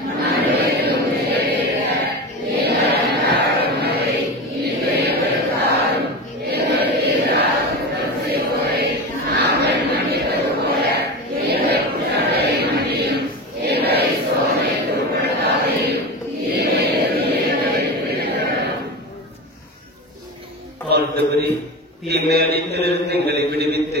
தீமையளித்திலிருந்து எங்களை விடுவித்து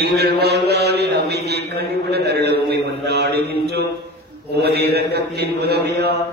எங்கள் வாழ்நாளில் அமைதியை கனிவுடன் அருள உம்மை மன்றாடுகின்றோம். உமது இரக்கத்தின் உதவியால்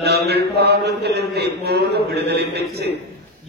நாங்கள் பாவத்திலிருந்து எப்போதும் விடுதலை பெற்று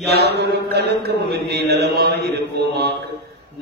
யாவொரு கலக்கமின்றி நலமாயிருப்போமாக.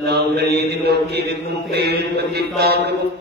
நாங்கள் எதிர்நோக்கி இருக்கும் பேரின்பத்திற்காகவும்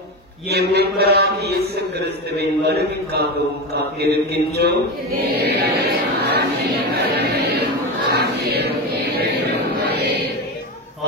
என் மீட்பராகிய இயேசு கிறிஸ்துவின் வருகைக்காகவும் காத்திருக்கின்றோம்.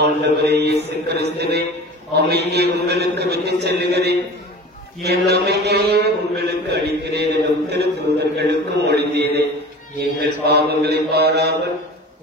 ஆண்டவரே இயேசு கிறிஸ்துவே, அமைதியை உங்களுக்கு விட்டு செல்லுகிறேன், என் அமைதியை உங்களுக்கு அளிக்கிறேன் எனும் திருத்தூதர்களுக்கும் ஒழிந்தேனே. எங்கள் பாவங்களை பாராமல்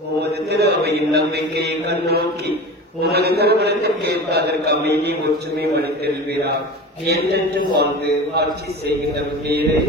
உமது திரு அவையின் நம்பிக்கையை கண்ணோக்கி உமது திருமணத்திற்கு ஏற்ப அதற்கு அமைதியை ஒற்றுமை அளித்தருள்வீரார். என்றென்றும் வாழ்ந்து ஆட்சி செய்கின்றவர்களே.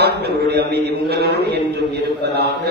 ஆண்டவருடைய அமைதி உங்களோடு என்றும் இருப்பதாக.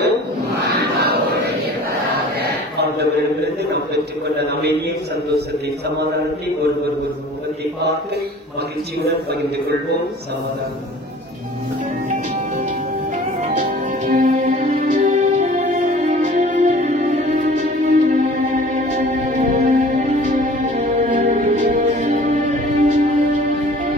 ஆண்டவரிடமிருந்து நாம் பெற்றுக்கொண்ட அமைதியை, சந்தோஷத்தை, சமாதானத்தை ஒருவர் முகத்தை பார்த்து மகிழ்ச்சியுடன் பகிர்ந்து கொள்வோம். சமாதானம்.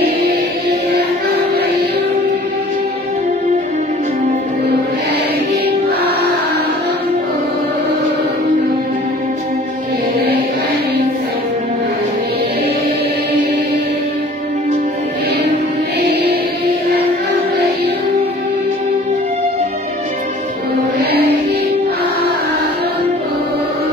Yeah.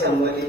சம்மதி.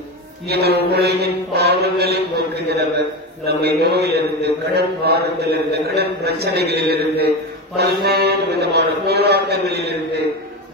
இது உலகின் பாவங்களை போக்குகிறவர். நம்மை நோயிலிருந்து, கடன் பாரத்திலிருந்து, கடன் பிரச்சனைகளிலிருந்து, பல்வேறு விதமான போராட்டங்களிலிருந்து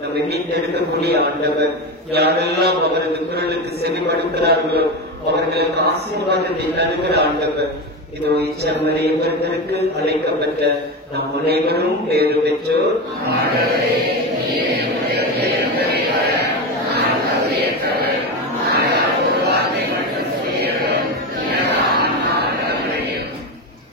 நம்மை மீட்டெடுக்கக்கூடிய ஆண்டவர். யாரெல்லாம் அவரது குரலுக்கு செவிமடுக்கிறார்களோ அவர்களுக்கு ஆசீர்வாதத்தை தருகிற ஆண்டவர். இதோ இச்செம்மறி இவர்களுக்கு அழைக்கப்பட்ட நாம் அனைவரும் பேறு பெற்றோர்.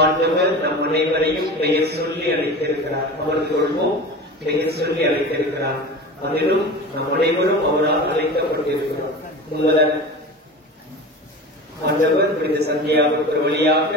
ஆண்டவர் நம் அனைவரையும் பெயர் சொல்லி அழைத்திருக்கிறார். அவர்களும் பெயர் சொல்லி அழைத்திருக்கிறார். அதிலும் நம் அனைவரும் அவரால் அழைக்கப்பட்டிருக்கிறோம். முதல்ல ஆண்டவர் புனித சந்தியாவுக்கு வழியாக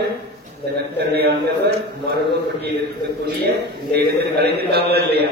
இந்த நற்கருணை ஆண்டவர் மரபப்பட்டியில் இருக்கக்கூடிய இந்த இடத்திற்கு அழைத்திருக்காங்களா இல்லையா?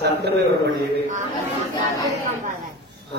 சத்தமே வர மாட்டேங்குது.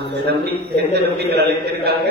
அந்த நம்பிக்கை எந்த நம்பிக்கைகள் அழைத்திருக்காங்க?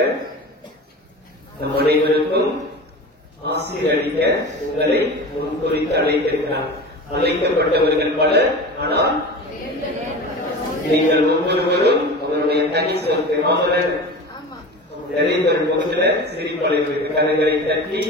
நம் அனைவருக்கும் ஆசிரியர் அளிக்க உங்களை முன்குறித்து அழைத்திருக்கிறார். அழைக்கப்பட்டவர்கள் பலர், ஆனால் நீங்கள் ஒவ்வொருவரும் அவருடைய தனி சொத்து. நிறைய பேர் முகத்துல சிரிப்படைவதற்கு கரங்களை தட்டி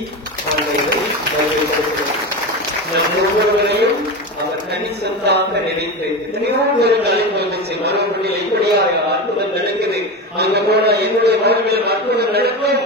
நம் ஒவ்வொருவரையும் அவர் தனி சொத்தாக நினைத்து எத்தனையோ பேருக்கு அழைப்பு வந்துச்சு. மரபுகளில் இப்படியாக அற்புதம் நடக்குது, அங்க போனா என்னுடைய வாழ்வில் அற்புதம் நடக்கும்.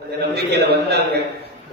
அந்த நம்பிக்கையில வந்தாங்க.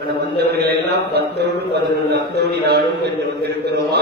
ஆனா வந்தவர்கள் எல்லாம் 10-11 அத்தோடி நாடும் என்று வந்திருக்கிறோமா?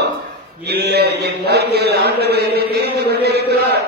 இல்ல, என் வாழ்க்கையில் ஆண்டவர் என்னை தெரிந்து கொண்டிருக்கிறார்,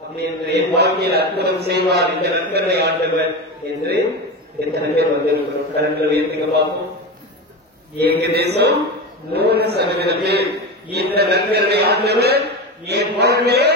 அப்படி என்று என் வாழ்க்கையில் அற்புதம் செய்வார் இந்த நற்கருணை ஆண்டவர் என்று எத்தனை பேர் வந்திருக்கிறோம்? கடன்களை உயர்த்துங்க பார்ப்போம். ஏகதேசம் 100% பேர் இந்த நற்கருணை ஆண்டவர் என் வாழ்விலே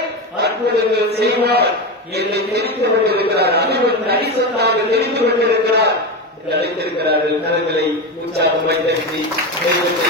அற்புதங்கள் செய்வார், என்னை தெரிந்து கொண்டிருக்கிறார், அதுவும் தனிசொத்தாக தெரிந்து கொண்டிருக்கிறார் என்று அழைத்திருக்கிறார்கள். கரங்களை உற்சாகமாய் தட்டி தெய்வத்தை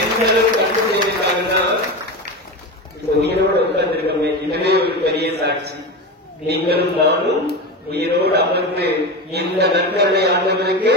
எந்த அளவுக்கு அன்பு செய்திருக்காங்கன்னா, இப்ப உயிரோடு உட்கார்ந்திருக்கோமே, இதுவே ஒரு பெரிய சாட்சி. நீங்களும் நானும் உயிரோடு அமர்ந்து இந்த நற்கருணை ஆண்டவருக்கு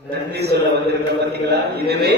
நன்றி சொல்ல வந்திருக்கிறோம். பார்த்தீங்களா? இதுவே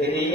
பெரிய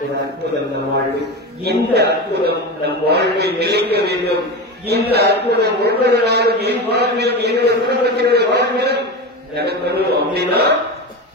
ஒரு அற்புதம் நம் வாழ்வு. இந்த அற்புதம் நம் வாழ்வில் நிலைக்க வேண்டும். இந்த அற்புதம் ஒவ்வொரு நாளும் என் வாழ்விலும் என்னுடைய குடும்பத்தினுடைய வாழ்விலும் நடக்கணும். அப்படின்னா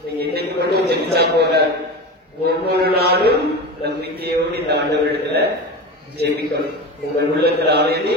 நீங்க இன்னைக்கு மட்டும் ஜெபிச்சா போறார். ஒவ்வொரு நாளும் நம்பிக்கையோடு இந்த ஆண்டவரிடத்துல ஜெபிக்கணும். உங்கள் உள்ளத்துல ஆல்ரெடி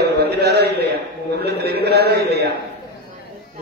அவர் வந்துட்டாரா இல்லையா? உங்க உள்ளத்துல இருக்கிறாரா இல்லையா?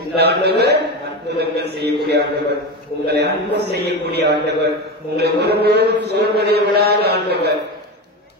இந்த ஆண்டவர் அற்புதங்கள் செய்யக்கூடிய ஆண்டவர், உங்களை அன்பு செய்யக்கூடிய ஆண்டவர், உங்களை ஒருபோதும் சோர்வடைய விடாத ஆண்டவர்.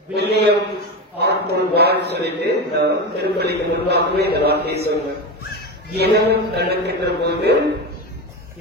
வில்லியம் ஆர்போல் வாழ் சொல்லிட்டு நான் திருப்பலிக்கு முன்பாகவே இந்த வார்த்தையை சொன்னேன். இனம் நடக்கின்ற போது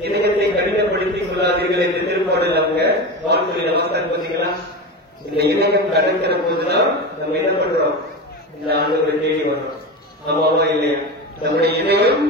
இதயத்தை கடினப்படுத்திக் கொள்ளாதீர்கள் என்று திருப்பாடல் அவங்க வாழ்த்துறையில வாசகம் பார்த்தீங்களா? இந்த இதயம் கடக்கிற போதுதான் நம்ம என்ன பண்றோம்? இந்த ஆண்டவரை தேடி வர்றோம். ஆமாவா இல்லையா? நம்முடைய இதயம்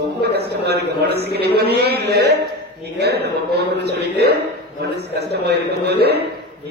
ரொம்ப கஷ்டமா இருக்கு, மனசுக்கு நிம்மதியே இல்ல. நீங்க நம்ம போகணும்னு சொல்லிட்டு மனசு கஷ்டமா இருக்கும்போது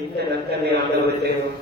இந்த நற்கண்ணை ஆண்டவர் தேடும்.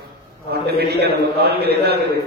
ஆட்டோமேட்டிக்கா நம்ம கால்கள் என்ன ஆகுது,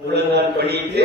முழங்கால் படிட்டு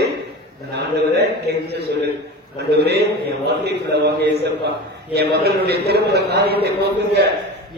ஆண்டவரை கெஞ்ச சொல்லு. ஆண்டவரே என் வாழ்க்கைக்குள்ள வாங்க ஏசப்பா, என் மகனுடைய திருமண காரியத்தை போக்குங்க,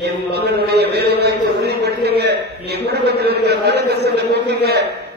என் மகனுடைய வேலை வாய்ப்பை உறுதிப்படுத்துங்க, என் குடும்பத்தில் இருக்கிற மன கஷ்டத்தை போக்குங்க.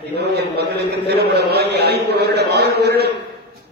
இதோ என் மகனுக்கு திருமணம் வாங்கி 5 வருடம் 6 வருடம்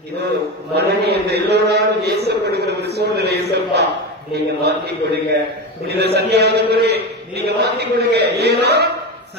இதோ மகனி என்று எல்லோராலும் ஏசப்படுகிற ஒரு சூழ்நிலை ஏசப்பா நீங்க மாற்றி கொடுங்க. புனித சந்தியாகவரே நீங்க மாற்றி கொடுங்க. ஏன்னா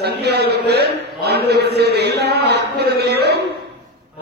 சந்தியாகவர் ஆண்டவர் செய்த எல்லா அற்புதங்களையும்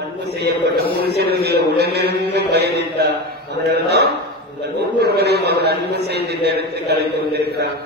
அன்பு செய்யப்பட்ட 3 சேவைகளை உலகிலிருந்து பயணித்தார். அதனால்தான் உங்கள் ஒவ்வொருவரையும் அவர் அன்பு செய்து இந்த இடத்துக்கு அழைத்து வந்திருக்கிறார்.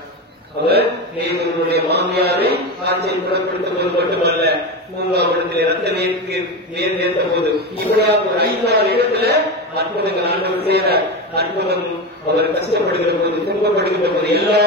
அவர் பேதுருடைய மாமியாரை ஆட்சியில் புறப்படுத்துவது மட்டுமல்ல, 3ஆம் இடத்தில் ரத்த நீர் நேர்த்த போது இப்படியாக ஒரு 5-6 இடத்துல அற்புதங்கள் ஆண்டவர் செய்தார். அற்புதம் அவர் கஷ்டப்படுகிற போது, துன்பப்படுகிற போது எல்லா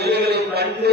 நிலைகளையும் கண்டு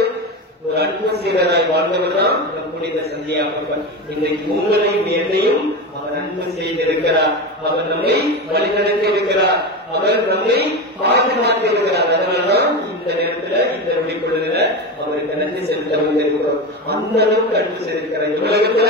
ஒரு அன்பு சீரராய் வாழ்ந்தவர் தான் நம் புனித சந்தியாகவர். இன்றைக்கு உங்களையும் என்னையும் அவர் அன்பு செய்திருக்கிறார். அவர் நம்மை வழிநடத்தி இருக்கிறார். அவர் நம்மை பாதுகாத்து இருக்கிறார். அதனால்தான் இந்த நேரத்துல இந்த நொடி பொழுதுல அவருக்கு நன்றி செலுத்த வந்திருக்கிறோம். அந்த அளவுக்கு அன்பு செய்திருக்கிறார். உலகத்துல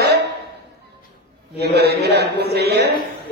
இவரை விட அன்பு செய்ய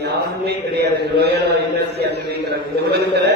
யாருமே கிடையாது. லோயலா இண்டஸ்ட்ரியா சொல்லியிருக்கிறார். இந்த உலகத்துல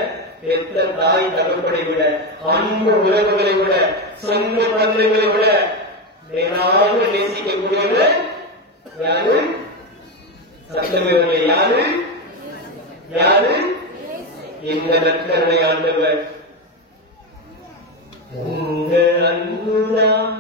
பெற்ற தாய் தகப்பனை விட, அன்பு உறவுகளை விட, சொந்த பந்தங்களை விட மேலாக நேசிக்கக்கூடியவர் யாரு? சட்டமேவர்கள் யாரு? யாரு? இந்த நற்கருணை ஆண்டவர். உங்கள் அன்புதான்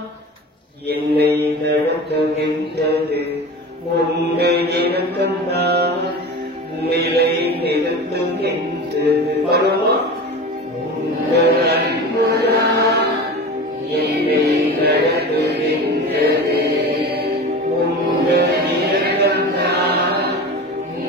என்னை நடத்துகின்றது, உங்கள் இணக்கம்தான் நிலை நிறுத்துகின்றது. பரமா உங்கள் அன்புதான் என்னை நடத்துகின்றது, உங்கள் இணக்கம்தான்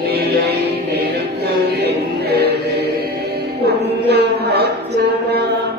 நிலை நிறுத்துகின்றது, உங்கள் ஆற்றல்தான்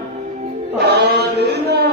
பாதுகாக்கின்றது,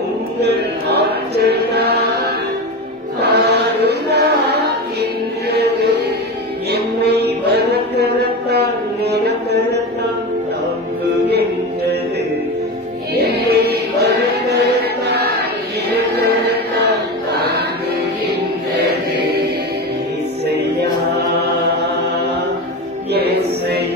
உங்கள் ஆற்றல்தான் பாதுகாக்கின்றது, என்னை வளர்க்கிறதால்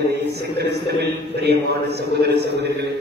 இயேசு கிறிஸ்துவில் பிரியமான சகோதர சகோதரிகளே,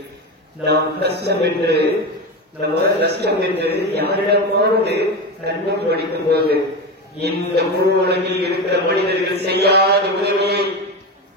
நாம் கஷ்டம் என்று நஷ்டம் என்று யாரிடமாவது கண்ணம் படிக்கும் போது இந்த முழு உலகில் இருக்கிற மனிதர்கள் செய்யாத உதவியை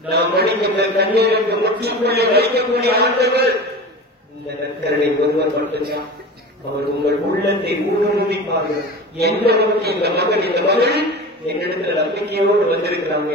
நாம் படிக்கின்ற கண்ணீருக்கு முற்றுப்புள்ளி வைக்கக்கூடிய ஆண்டவர் இந்த நற்கருணை ஒருவர் மட்டும்தான். அவர் உங்கள் உள்ளத்தை ஊடுருவிப்பார்கள். எந்த அளவுக்கு இந்த மகன் இந்த மகள் என்னிடத்துல நம்பிக்கையோடு வந்திருக்கிறாங்க.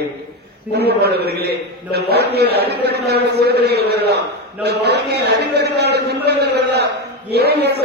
முக்கியமானவர்களே, நம் வாழ்க்கையில் அடிக்கடிக்கான சோதனைகள் வரலாம், நம் வாழ்க்கையில் அடிக்கடிக்கான துன்பங்கள் வரலாம். ஏன் என்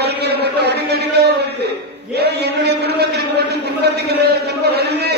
வாழ்க்கையில் மட்டும் அடிக்கடிக்காக இருக்கு, ஏன் என்னுடைய குடும்பத்திற்கு மட்டும் துன்பத்துக்கு துன்பம் வருது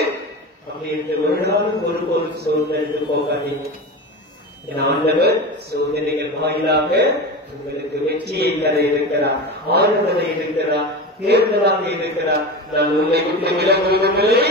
அப்படி என்று ஒரு நாளும் ஒரு சோதனை போகாதீங்க. என் ஆண்டவர் சோதனைகள் வாயிலாக உங்களுக்கு வெற்றியை தர இருக்கிறார், ஆறுவதை இருக்கிறார், தேர்தலாக இருக்கிறார். நான் உன்னை விட்டு விலகுவதும் இல்லை,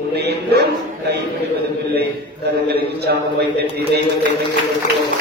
உன்னை என்றும் கைவிடுவதும் இல்லை. கரங்களை உற்சாகமாய் தட்டி தெய்வத்தை கைவிடுவோம்.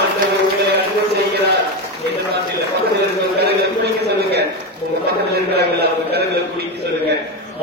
ஆண்டவர் உங்களை அன்பு செய்கிறார் என்ற வார்த்தையில பக்கத்தில் இருக்கிற கரங்களை குடிக்க சொல்லுங்க. உங்க பக்கத்தில் இருக்கிறாங்களா, உங்க கரங்களை குடிக்க சொல்லுங்க.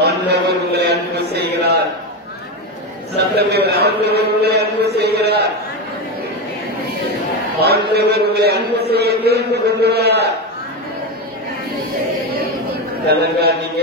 ஆண்டவர் உங்களை அன்பு செய்கிறார். சத்தமே, ஆண்டவர் உங்களை அன்பு செய்கிறார். ஆண்டவர் உங்களை அன்பு செய்ய தேர்ந்து கொண்டுள்ளார். கலங்காதீங்க,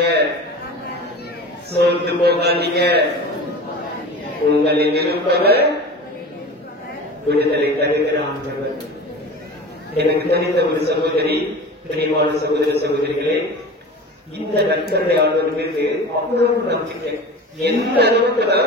சோர்ந்து போகாதீங்க. உங்களை நிரூபவர் விடுதலை தருகிற ஆண்டவர். எனக்கு தெரிந்த ஒரு சகோதரி, பிரியமான சகோதர சகோதரிகளே, இந்த நற்கருணை ஆண்டவர் மீது அவ்வளவு நம்பிக்கை. எந்த அளவுக்கு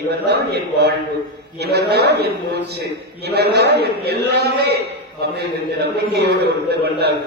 இவர்தான் என் வாழ்வு, இவர்தான் என் மூச்சு, இவர்தான் என் எல்லாமே அப்படின்னு நம்பிக்கையோடு ஒருத்தர் வந்தாங்க.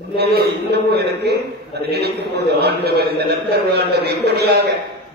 உண்மையிலே இன்னமும் எனக்கு அதை நினைக்கும் போது ஆண்டவர் இந்த நற்கருணை ஆண்டவர் எப்படியாக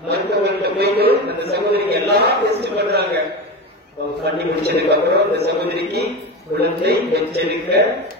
மருத்துவர்கிட்ட போயிட்டு அந்த சகோதரிக்கு எல்லாம் டெஸ்ட் பண்றாங்க. பண்ணி முடிச்சதுக்கு அப்புறம் அந்த சகோதரிக்கு குழந்தை பெற்றெடுக்க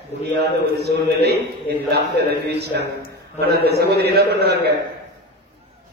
முடியாத ஒரு சூழ்நிலை என் டாக்டர் அறிவிச்சாங்க. ஆனா அந்த சகோதரி என்ன பண்றாங்க,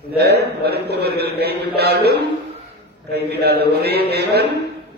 இந்த மருத்துவர்கள் கைவிட்டாலும் கைவிடாத ஒரே தேவன்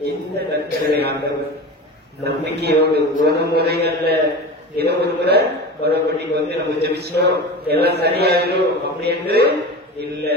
எந்த நற்கருணை ஆண்டவர். நம்பிக்கையோடு ஒரு முறை அல்ல, ஏதோ ஒரு முறை மறுபடிக்கு வந்து நம்ம ஜெபிச்சோம் எல்லாம் சரியாயிடும் அப்படி என்று இல்ல,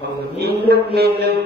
அவங்க மீண்டும் மீண்டும்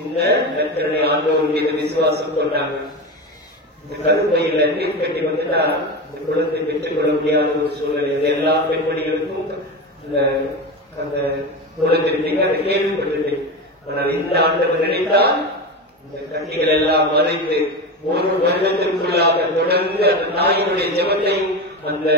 இந்த நற்கருணை ஆண்டவர் மீது விசுவாசம் கொண்டாங்க. இந்த கருப்பையில நீர் கட்டி வந்துட்டா இந்த குழந்தை பெற்றுக் கொள்ள முடியாத ஒரு சூழ்நிலை. எல்லா பெண்மணிகளுக்கும் அந்த குழந்தை அதை கேள்விப்பட்டிருக்கேன். ஆனால் இந்த ஆண்டவர் நினைத்தால் இந்த கட்டிகள் எல்லாம் மறைந்து ஒரு வருடத்திற்குள்ளாக தொடர்ந்து அந்த தாயினுடைய ஜெபத்தையும் அந்த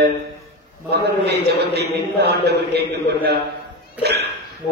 மகனுடைய ஜெபத்தையும் இந்த ஆண்டவர் கேட்டுக் கொண்டார்.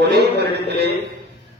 ஒரே வருடத்திலே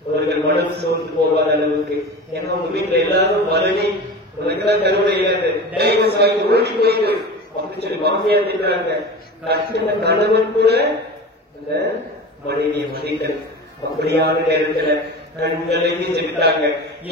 அவர்கள் மனம் சோர்ந்து போகாத அளவுக்கு. ஏன்னா உங்க வீட்டுல எல்லாரும் மரணி உனக்குதான் கருவறையில டைவர்ஸ் ஆகி ஓடி போயிட்டு அப்படின்னு சொல்லி மாமியார் திட்டுறாங்க. கட்டின கணவன் கூட அந்த மனைவியை மதித்தல். அப்படியான நேரத்துல கண்களை ஜெபித்தாங்க.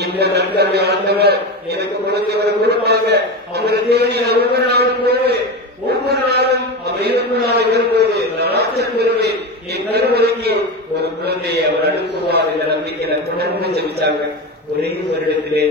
இந்த நற்கருணை ஆண்டவர் எனக்கு குழந்தைவரை கொடுப்பாங்க, அவரை தேடி நான் ஒவ்வொரு நாளும் போவேன், ஒவ்வொரு நாளும் அவர் இருக்கும் நாள் வரும்போது நான் ஆற்றல் பெறுவேன், என் கருவறைக்கு ஒரு குழந்தையை அவர் அனுப்புவார் என்ற நம்பிக்கையில தொடர்ந்து ஜெபிச்சாங்க. ஒரே வருடத்திலே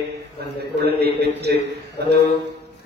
அந்த குழந்தையை பெற்று அதோ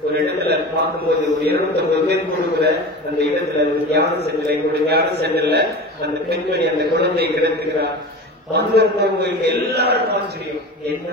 ஒரு இடத்துல பார்க்கும்போது ஒரு 29 பேர் கொடுக்கிற அந்த இடத்துல ஒரு தியான சென்டர், எங்களுடைய தியான சென்டர்ல அந்த பெண்மணி அந்த குழந்தையை கிடத்துகிறார். வந்திருந்தவங்களுக்கு எல்லாரும் ஆச்சரியம், என்ன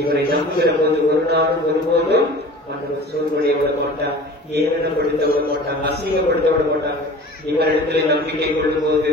இவரை நம்புகிற போது ஒரு நாளும் ஒருபோதும் அந்த சூழ்நிலையை விட மாட்டார், ஏளனப்படுத்த விட மாட்டாங்க, அசிங்கப்படுத்த விட மாட்டாங்க. இவரிடத்துல நம்பிக்கை கொள்ளும் போது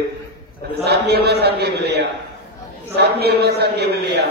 அது சாத்தியமா சாத்தியம் இல்லையா? சாத்தியமா சாத்தியம் இல்லையா?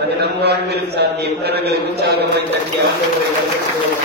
அது நம் வாழ்வில் சாத்தியம். கரங்களை உற்சாகமாய் தட்டி ஆண்டவரை கண்டுபிடிக்கிறோம்.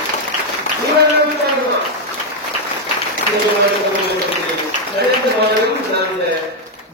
அடுத்த மாதம் நாங்க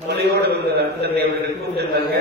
மலையோட வந்து நற்கருணை அவர்கள் கூப்பிட்டுருந்தாங்க.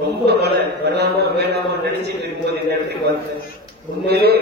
ரொம்ப மழை, வேணாமா வேணாமா நினைச்சிட்டு இருக்கும்போது இந்த இடத்துக்கு வந்தேன். உண்மையிலே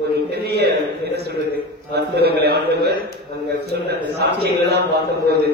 ஒரு பெரிய என்ன சொல்றது அற்புதங்களை ஆண்டவர் அங்க சொன்ன அந்த சாட்சியங்கள் எல்லாம் பார்க்கும்போது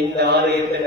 இந்த ஆலயத்துல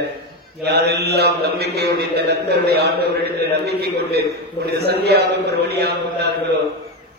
யாரெல்லாம் நம்பிக்கையோடு இந்த நற்கருணை ஆண்டவரிடத்துல நம்பிக்கை கொண்டு ஒரு சந்தியாக ஒரு வழியாக வந்தார்களோ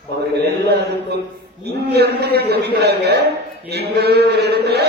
அவர்கள் எல்லாருக்கும் இங்க இருந்து ஜெபிக்கிறாங்க. எங்களோட இடத்துல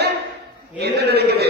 என்ன நடக்குது?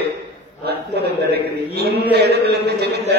அற்புதம் நடக்குது. இந்த இடத்துல இருந்து ஜெபித்த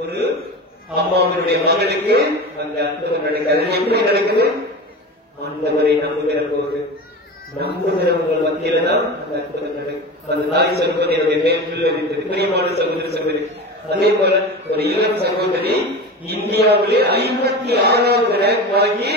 ஒரு அம்மாவுடைய மகளுக்கு அந்த அற்புதம் நடக்குது. அது எப்படி நடக்குது? ஆண்டவரை நம்புகிற போது, நம்புகிறவங்கள் மத்தியில தான் அந்த அற்புதம் நடக்கும். அந்த தாய் சொல்வது என்னுடைய மேற்கொள்ள பிரியமான சகோதர சகோதரி அதே போல ஒரு இளம் சகோதரி இந்தியாவிலே 56வது ரேங்க் வாங்கி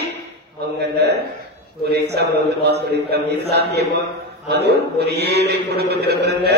அவங்க ஒரு எக்ஸாம்ல வந்து பாஸ் பண்ணிருக்காங்க. இது சாத்தியமா? அதுவும் ஒரு ஏழை குடும்பத்தில் பிறந்த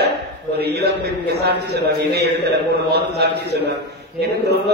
ஒரு இளம் பெண் சாட்சி சொன்னாங்க. இணைய இடத்துல 3 மாதம் சாட்சி சொன்னாங்க. எனக்கு ரொம்ப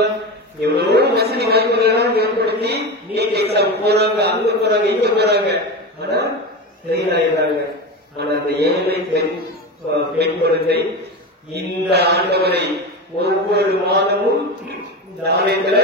எவ்வளவோ வசதி வாய்ப்புகள் ஏற்படுத்தி நீட் எக்ஸாம் போறாங்க, அங்க போறாங்க, இங்க போறாங்க, ஆனா தெரியாயிடுறாங்க. ஆனா அந்த ஏழை பெண் குழந்தை இந்த ஆண்டவரை ஒவ்வொரு மாதமும் இந்த ஆலயத்துல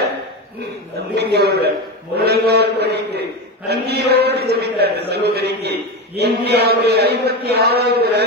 நம்பிக்கையோட முழங்கால் படித்து கண்ணீரோடு ஜெபித்த அந்த சகோதரிக்கு இந்தியாவுடைய 56வது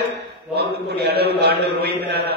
வாங்கக்கூடிய அளவுக்கு ஆண்டவர் உயர்த்தினாரா?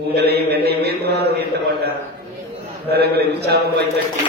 உங்களையும் என்னையும் உயர்த்துவார், உயர்த்த மாட்டார். கரங்களை உற்சாகமாய் தட்டி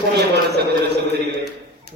முக்கியமான சகோதர சகோதரிகளே,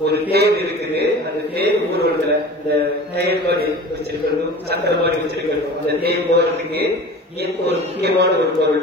ஒரு தேர் இருக்குது. அந்த தேர் ஊர்வலத்துல இந்த டயர் மாதிரி வச்சிருக்கணும், சக்கர மாதிரி வச்சிருக்கணும். அந்த தேர் போறதுக்கு ஒரு முக்கியமான ஒரு பொருள்.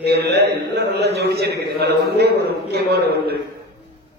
தேர்ல எல்லாம் நல்லா ஜோடிச்சிருக்குது. ஆனா ஒண்ணே ஒரு முக்கியமான ஒன்று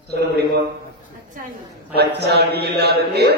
சொல்ல முடியுமா? அச்சாணி இல்லாத தேர்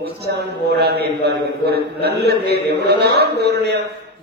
முச்சான் போடாது என்பார்கள். ஒரு நல்ல தேர் எவ்வளவுதான் தோரணையா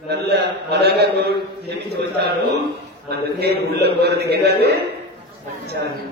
நல்ல அழகா பொருள் ஜெபிச்சு வச்சாலும் அந்த தேர் உள்ள போறதுக்கு என்னது? அச்சாணி.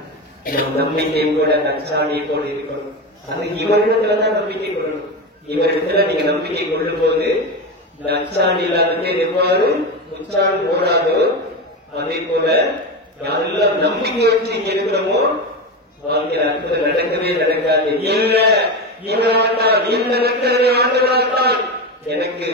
நம்பிக்கையும் கூட அந்த அச்சாணியை போல இருக்கணும். அது இவரிடத்துலதான் நம்பிக்கை கொள்ளணும். இவரிடத்துல நீங்க நம்பிக்கை கொள்ளும் போது இந்த அச்சாணி இல்லாத தேர் எவ்வாறு உச்சான் போடாதோ அதே போல யாரெல்லாம் நம்பிக்கை வச்சு இங்க இருக்கிறோமோ வாழ்க்கையில் அற்புதம் நடக்கவே நடக்காது. இல்ல இவராட்டால் இந்த நட்களை ஆண்டவராட்டால் எனக்கு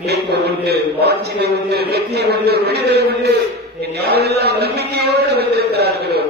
மீட்பு உண்டு, மாட்சிமை உண்டு, வெற்றி உண்டு, விடுதலை உண்டு. யாரெல்லாம் நம்பிக்கையோடு வந்திருக்கிறார்களோ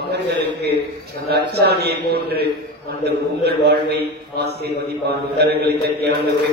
அவர்களுக்கு அந்த அச்சாணியை போன்று ஆண்டவர் உங்கள் வாழ்வை ஆசீர்வதிப்பார். கரங்களை தட்டி ஆண்டவரை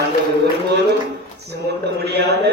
ஆண்டவர் ஒருபோதும் சுமத்த முடியாத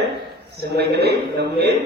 சுமைகளை நம்மேல்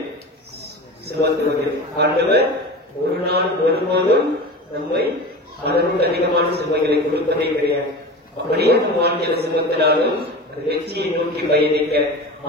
சுமத்துவது. ஆண்டவர் ஒரு நாள் ஒருபோதும் நம்மை அளவுக்கு அதிகமான சுமைகளை கொடுப்பதே கிடையாது. அப்படியே நம் வாழ்க்கையில சுமத்தினாலும் வெற்றியை நோக்கி பயணிக்க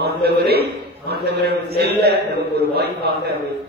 ஆண்டவரிடம் செல்ல நமக்கு ஒரு வாய்ப்பாக அமையும்.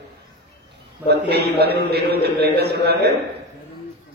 மத்தேயு 11:22 என்ன சொல்றாங்க?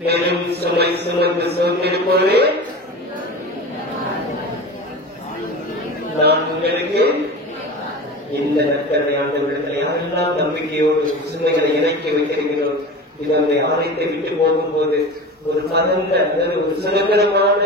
பெரும் சுமை சுமந்து சோர்ந்திருப்போரே நான் உங்களுக்கு இந்த நற்கரை ஆண்டவரிடத்தில் யாரெல்லாம் நம்பிக்கையோடு சுமைகளை இறக்கி வைத்திருக்கிறோம். இது அந்த ஆலயத்தை விட்டு போகும்போது ஒரு பரந்த அதாவது ஒரு சுதந்திரமான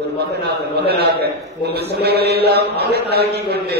ஒரு மகனாக உங்க சுமைகளை எல்லாம் அவர் தாங்கிக் கொண்டு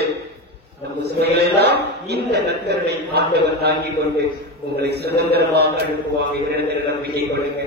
நம்ம சுமைகளை எல்லாம் இந்த நற்கரை ஆண்டவர் தாங்கிக் கொண்டு உங்களை சுதந்திரமாக அனுப்புவாங்க. இரண்டு நம்பிக்கை கொடுங்க.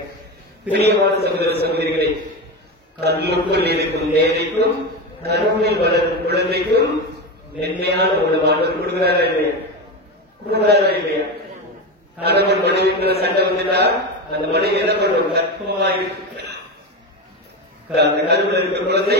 பிரியமான சகோதர சகோதரிகளை, கல்லுக்குள் இருக்கும் நேரைக்கும் கருவில் வளரும் குழந்தைக்கும் மென்மையான ஒரு ஆண்டவர் கொடுக்கிறாரா இல்லையா? கொடுக்கிறாரா இல்லையா? கணவன் மனைவிங்கிற சண்டை வந்துட்டா அந்த மனைவி என்ன பண்ணும்? கற்பமா இருக்கு. அந்த கருவில் இருக்க குழந்தை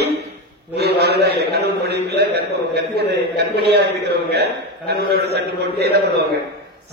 உயிர் வாழலாம் இல்லை. கணவன் மனைவிக்குள்ள கற்பனையா இருக்கிறவங்க கணவனோட சண்டை போட்டு என்ன பண்ணுவாங்க?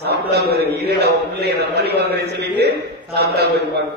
சாப்பிடாம இருக்கு. இதே அவன் பிள்ளைய நான் மணி வாங்குறேன்னு சொல்லிட்டு சாப்பிடாம இருப்பாங்க.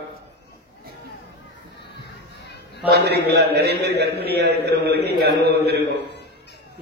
பாத்துறீங்களா? நிறைய பேர் கற்பனையா இருக்கிறவங்களுக்கு இங்க அனுபவம் இருக்கும்.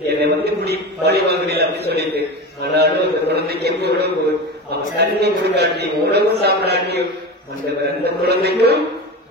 என்னை வந்து இப்படி பழி வாங்குறீங்க அப்படின்னு சொல்லிட்டு, ஆனாலும் அந்த குழந்தைக்கு எப்படி உணவு அவன் தண்ணி கொடுக்காட்டி உணவு சாப்பிடாட்டியும் அந்த குழந்தைக்கும்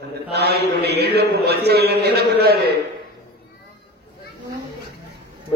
அந்த தாயினுடைய இழப்பு மத்தியில் என்ன பண்றாரு?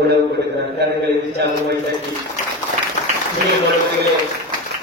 உணவு கொடுக்கிறார். கரங்களை விசாரமாய் தட்டி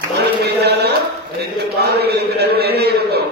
மழை பெய்தாதான் ரெண்டு பார்வைகளுக்கு நடுவில் என்ன இருக்கும்?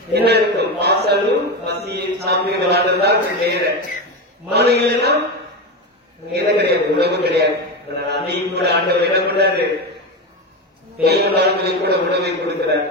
என்ன இருக்கும்? பாசலும் பசி சாப்பிட்டு விளையாடுறதுதான் நேர. மாணவிகள் எல்லாம் என்ன கிடையாது, உணவு கிடையாது. அதையும் கூட ஆண்டவர் என்ன பண்றாரு? தேய்ந்த நாட்களில் கூட உணவை கொடுக்கிறார்.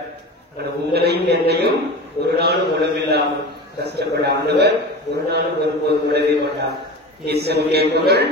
ஆனா உங்களையும் என்னையும் ஒரு நாளும் உணவில்லாமல் கஷ்டப்பட ஆண்டவர் ஒரு நாளும் ஒருபோது உணவே மாட்டார். இயேசுவுக்கே புகழ்,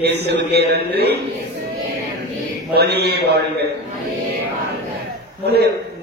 இயேசுவுக்கே நன்றி, மணியே வாழ்க.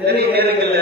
நிறைய நேரங்கள்ல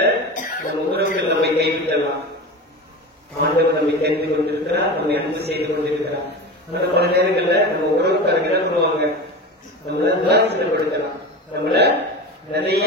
நம்ம உறவுகள் நம்மை கைவிடலாம். ஆண்டவர் நம்மை கைது கொண்டிருக்கிறார், நம்மை அன்பு செய்து கொண்டிருக்கிறார். ஆனா பல நேரங்கள்ல நம்ம உறவுக்காரங்க என்ன பண்ணுவாங்க? நம்மள விமர்சனப்படுத்தலாம், நம்மள நிறைய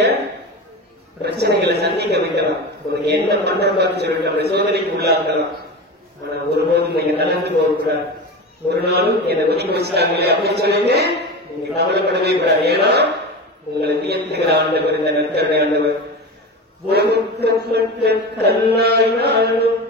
பிரச்சனைகளை சந்திக்க வைக்கலாம், ஒரு என்ன பண்றப்பான்னு சொல்லிட்டு நம்மளை சோதனைக்கு உள்ளாக்கலாம். ஆனா ஒருபோதும் நீங்க கலந்து போகக்கூடாது. ஒரு நாளும் என்னை ஒதுக்கி வச்சுட்டாங்களே அப்படின்னு சொல்லிட்டு நீங்க கவலைப்படவே கூடாது. ஏன்னா உங்களை வியர்த்துகிற ஆண்டவர் இந்த நற்கருணை ஆண்டவர். ஒடுக்கப்பட்ட கல்லாயாலும்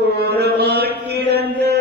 ஓரமாய் கிடந்தே,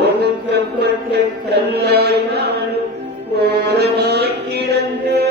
ஒடுக்கப்பட்ட கல்லாயாலும் ஓரமாய் கிடந்தே,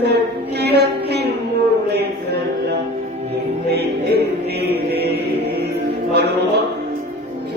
கட்டிடத்தின் மூளைக்கெல்லாம் என்னை தேடினே. வருமா?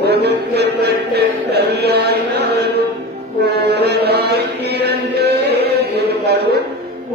ஒடுக்கப்பட்ட கல்லாயாலும் ஓரமாய் கிடந்தே,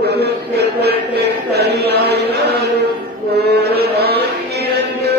ஒடுக்கப்பட்ட கல்லாயாலும் ஓரமாய் கிடந்தே,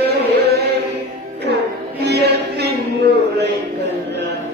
கட்டிடத்தின் மூளைக்கெல்லாம்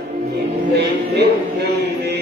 என்னை தேடினே.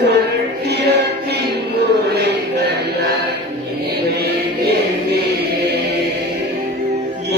கட்டிடத்தின் மூளைக்கெல்லாம் என்னை தேடினே.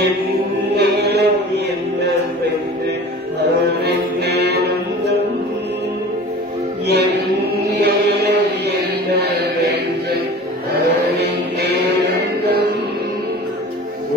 என்னிடம் என்ன பெற்று அருளென்றேருந்தும், என்னிடம் என்ன பெற்று அருளென்றேருந்தும்,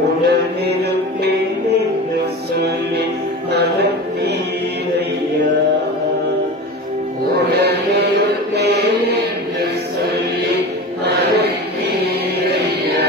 உடனிருப்பேன் என்று சொல்லி அனுப்பினையா. உடனிருப்பேன் என்று சொல்லி அனுப்பினையா.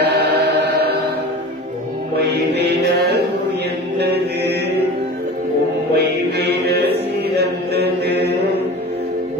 உம்மை விட உயர்ந்தது, உம்மை விட சிறந்தது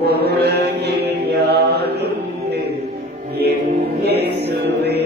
உலகில் யாருண்டு என் இயேசுவே.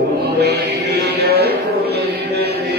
உம்மை விட உயர்ந்தது,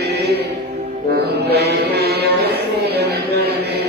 உம்மை விட சிறந்தது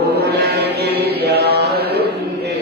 உலகில் யாருண்டு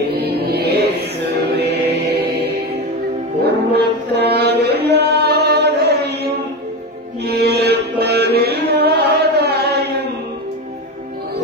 என் இயேசுவே. உமக்காக யாரையும் இழப்பறியாதாயும்,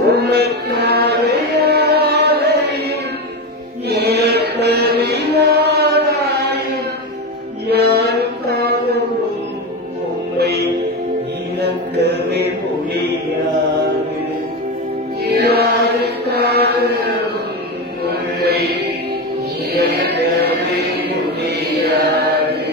உமக்காக யாரையும் இழப்பறியாதாயும், யாருக்காகவும் உம்மை இழக்கவே முடியாது. யாருக்காகவும் உம்மை இழக்கவே முடியாது.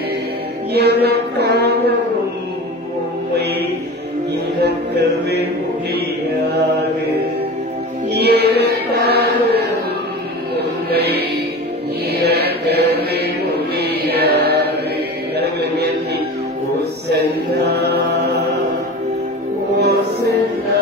எனக்காகவும் உம்மை இழக்கவே முடியாது. எனக்காகவும் உம்மை இழக்கவே முடியாது. கரங்களை உயர்த்தி ஓசன்னா, ஓசன்னா,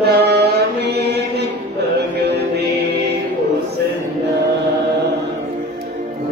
தாவீதின் மகனே ஓசன்னா,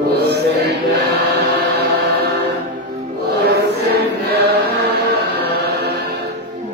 ஓசன்னா, ஓசன்னா,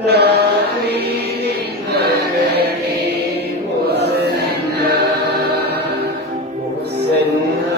தாவீதின் மகனே ஓசன்னா, ஓசன்னா,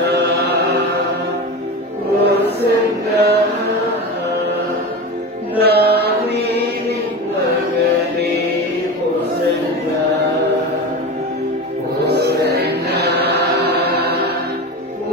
ஓசன்னா, தாவீதின் மகனே ஓசன்னா, ஓசன்னா,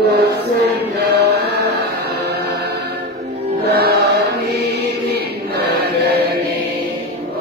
ஓசன்னா, தாவீதின் மகனே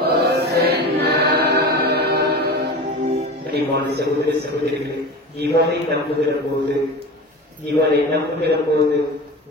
ஓசன்னா. பிரியமான சகோதர சகோதரிகளே, இவனை நம்புகிற போது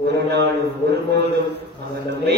ஒரு நாளும் ஒருபோதும் அவர் நம்மை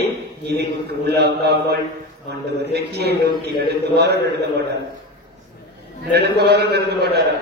இழிவுக்கு உள்ளாக்காமல் ஆண்டவர் வெற்றியை நோக்கி நடத்துவாரா? நடத்த மாட்டார்? நடத்துவாரா? நடத்த மாட்டாரா?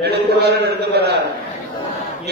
நடத்துவாரா? நடத்துவாரா?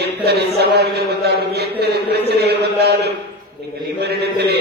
எத்தனை சவால்கள் வந்தாலும், எத்தனை பிரச்சனைகள் வந்தாலும், நீங்கள் இவரிடத்திலே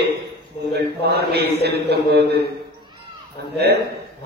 உங்கள் பார்வையை செலுத்தும் போது அந்த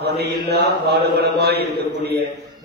ஆணையில்லா பாடுபலமாய் இருக்கக்கூடிய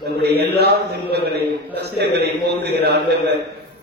நம்முடைய எல்லா துன்பங்களையும் கஷ்டங்களையும் போக்குகிற ஆண்டவர்,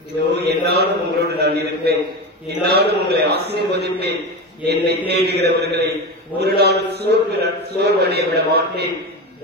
இதோ என்னாலும் உங்களோடு நான் இருப்பேன், என்னாலும் உங்களை ஆசீர்வதிப்பேன், என்னை தேடுகிறவர்களை ஒரு நாளும் சோர்வடைய விட மாட்டேன்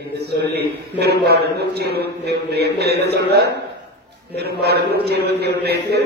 என்று சொல்லி திருப்பாடல் 121 என்ன சொல்றார்? திருப்பாடல் 121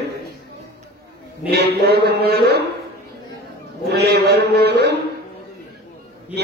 நீ போகும்போதும் உள்ளே வரும்போதும்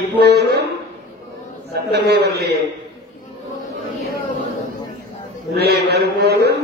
இப்போதும் சத்தமே வரலையே, உள்ளே வரும்போதும்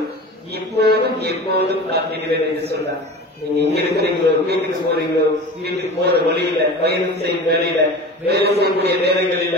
இப்போதும் எப்போதும் காத்திடுவேன் என்று சொல்றார். நீங்க இங்க இருக்கிறீங்களோ, வீட்டுக்கு போறீங்களோ, வீட்டுக்கு போற வழியில, பயணம் செய்யும் வேலையில, வேலை செய்யக்கூடிய நேரங்களில,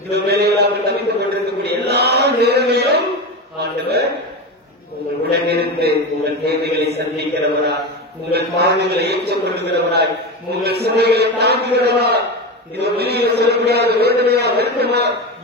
இந்த வேலைகளாக தவிக்கப்பட்டிருக்கக்கூடிய எல்லா நேரங்களிலும் ஆண்டவர் உங்கள் உடனிருந்து உங்கள் தேவைகளை சந்திக்கிறவரா, உங்கள் பாவங்களை ஏற்றுக்கொள்கிறவராய், உங்கள் சுமைகளை தாங்குகிறவரா. இது வெளியே சொல்லக்கூடாத வேதனையா வருத்தமா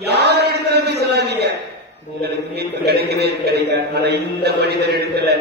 யாரை இருக்கிறது சொல்லாதீங்க. உங்க உங்களுக்கு மீட்பு கிடைக்கவே கிடைக்காது. ஆனா இந்த மனிதர் இடத்துல,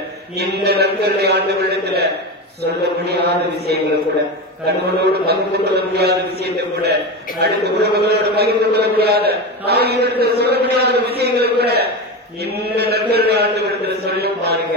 இந்த நண்பர்களை ஆண்டவர் இடத்துல சொல்ல முடியாத விஷயங்களை கூட, கணவனோடு பகிர்ந்து கொள்ள முடியாத விஷயத்தை கூட, அடுத்த உறவுகளோடு பகிர்ந்து கொள்ள முடியாத, தாயிடத்துல சொல்ல முடியாத விஷயங்களை கூட இந்த நண்பர்களை ஆண்டவர்கள் சொல்லும் பாருங்க,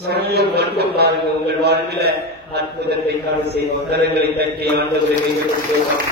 சொல்லும் மட்டும் பாருங்க. உங்கள் வாழ்வில் அற்புதத்தை காண செய்வோம். கரங்களை தட்டி ஆண்டவரை மையப்படுத்துவோம்.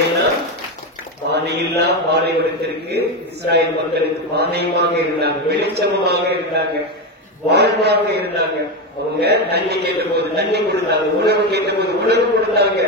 ஏன்னா பானையில்லா பாலைவனத்திற்கு இஸ்ராயல் மக்களுக்கு பானையுமாக இருந்தாங்க, வெளிச்சமாக இருந்தாங்க, வாழ்வாக இருந்தாங்க. அவங்க தண்ணி கேட்ட போது தண்ணி கொடுத்தாங்க, உணவு கேட்ட போது உணவு கொடுத்தாங்க.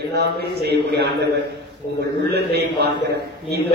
எல்லாமே செய்யக்கூடிய ஆண்டவர் உங்கள் உள்ளத்தை பார்க்கிற இந்த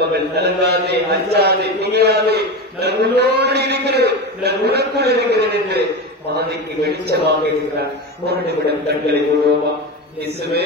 மகள் கலங்காதே, அஞ்சாதே, திணியாதே, நான் உன்னோடு இருக்கிறேன், நான் உனக்குள் இருக்கிறேன் என்று பாதைக்கு வெளிச்சமாக இருக்கிறார். ஒரு நிமிடம் கண்களை மூடுவோமா? இயேசுவே,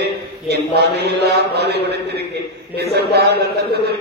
என் பாதையெல்லாம் பாதைவனத்திற்கு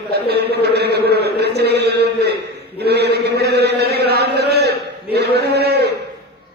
கத்தளித்துக் கொண்டிருக்கிற பிரச்சனைகளிலிருந்து இது எனக்கு விடுதலை தருகிற ஆண்டவர், நீ வருகிறே,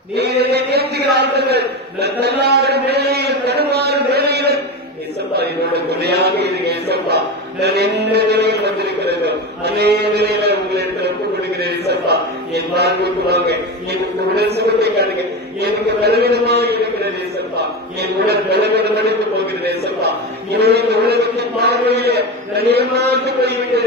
நீ என்னை நேர்த்துகிற ஆண்டவர், நான் தள்ளாடும் வேலையில் தடுமாறும் வேலையிலும் இயேசப்பா என்னோட துணையாக இருங்க. இயேசப்பா, நான் எந்த நிலையில் வந்திருக்கிறதோ அதே நிலையில உங்களுக்கு ஒப்புக் கொடுக்கிறேன். இயேசப்பா, என் வாழ்வுக்கு வாங்க, எனக்கு உடல் சுகத்தை காணுங்க. எனக்கு பலவீனமாக இருக்கிறது இயேசப்பா, என் உடல் பலவீனம் அடைந்து போகிறது இயேசப்பா. இந்த உலகத்தின் பார்வையில நான் ஏமாந்து போய்விட்டேன்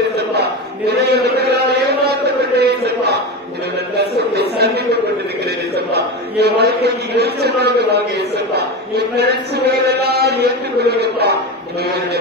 இயேசப்பா, நிறைய மக்களால் ஏமாற்றப்பட்டேன் இயேசப்பா. உங்கள் கஷ்டத்தை சந்தித்துக் கொண்டிருக்கிறேன் இயேசப்பா. என் வாழ்க்கைக்கு வெளிச்சமாக வாங்க இயேசப்பா. என் பிரச்சனைகளெல்லாம் ஏற்றுக்கொள்ளுங்கப்பா. என்னுடைய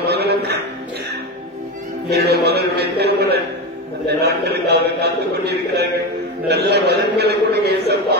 மகளுடைய திருமணம் அந்த நாட்களுக்காக காத்துக் கொண்டிருக்கிறார்கள். நல்ல வரன்களை கொடுங்க இயேசப்பா.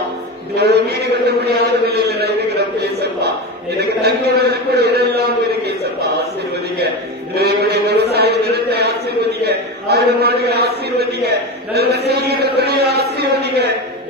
வீடு கட்ட முடியாத நிலையில நான் இருக்கிறேன் இயேசப்பா. எனக்கு தங்குவதற்கு கூட இடெல்லாம் இருக்கு இயேசப்பா. ஆசீர்வதிங்க. என்னுடைய விவசாய நிலத்தை ஆசீர்வதிங்க, ஆடு மாடுகளை ஆசீர்வதிங்க, நல்ல செய்கிற தொழிலை ஆசீர்வதிங்க.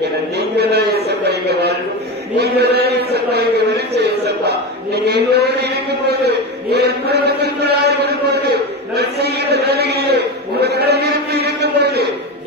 என நீங்க தான் இயேசப்பா இங்க வாழ்வு, நீங்க தான் இயேசப்பா இங்க வெளிச்ச இயேசப்பா. நீங்க என்னோடு இருக்கும்போது, நீ என் குடும்பத்திற்குள்ளாக வரும்போது, நான் செய்கிற வேலையிலே உனக்கு விருப்பி இருக்கும்போது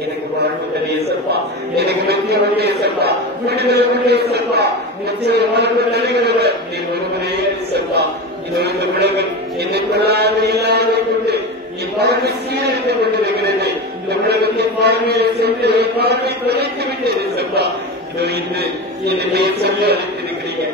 எனக்கு வாழ்வு தர இயேசப்பா, எனக்கு வெற்றி வந்து இயேசப்பா, விடுதலை வந்து இயேசப்பா. நிச்சயம் வாழ்வு தருகிறவர் நீ ஒருவரே இயேசப்பா. இது இந்த உலகம் என்னை கொள்ளாத இல்லாத கொண்டு என் வாழ்வை சீரழித்துக் கொண்டிருக்கிறது. இந்த உலகத்தின் பார்வையை சென்று என் பார்வை தொலைத்து விட்டது இயேசப்பா. இதோ இன்று என்னை சொல்லி அழைத்திருக்கிறீங்க.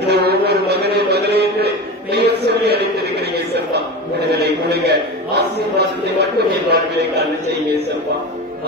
இதோ ஒவ்வொரு மகனை என்று பெயர் சொல்லி அழைத்திருக்கிறீங்க இயேசப்பா. விடுதலை கொடுங்க, ஆசீர்வாதத்தை மட்டும் என் வாழ்விலை காண செய்யுங்க இயேசப்பா.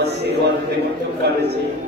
ஆசீர்வாதத்தை மட்டும் காண செய்யுங்க.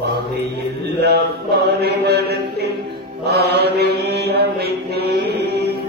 பாதையில்லா பாலைவனத்தில் பாதையை அமைத்தேன்,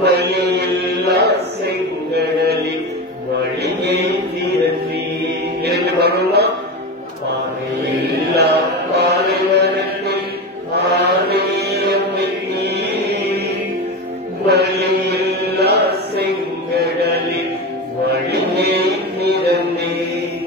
வழியில்லா செங்கடலில் வழியை திறந்தேன். இரண்டு வருமா? பாதையில்லா பாலைவனத்தில் பாதையை அமைத்தேன், வழியில்லா செங்கடலில் வழியை திறந்தேன்.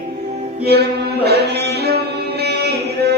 என் வழியும் நீரே,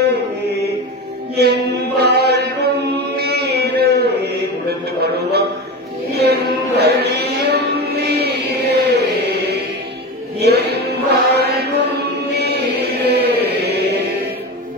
என் வாழ்வும் நீரே. உடம்பு பாடுமா? என் வழியும் நீரே, என் வாழ்வும் நீரே,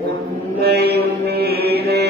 உண்மையும் நீரே,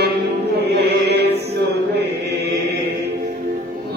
என் இயேசுவே.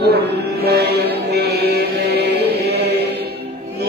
உண்மையும் நீரே,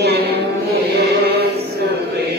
என் இயேசுவே.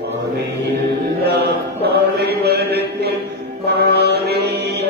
பாதையில்லா பாலைவனத்தில் பாதை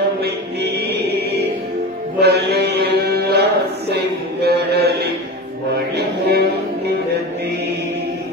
அமைத்தீர், வழியில்லா செங்கடலில் வழியை திறந்தீர்.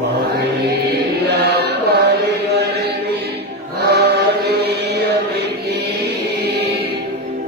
பாதையில்லா பாலைவனத்தில் பாதை அமைத்தீர்,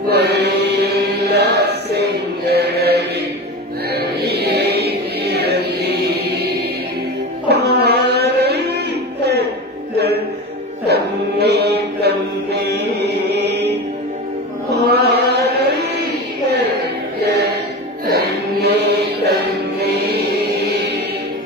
வழியில்லா செங்கடலில் வழியை திறந்தீர். பாறை கற்ற தன்னை தந்தே, பாறை கற்ற தன்னை தந்தே.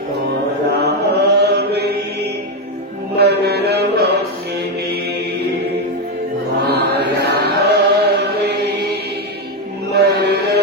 பாராவை மரணமாக்கினே, பாராவை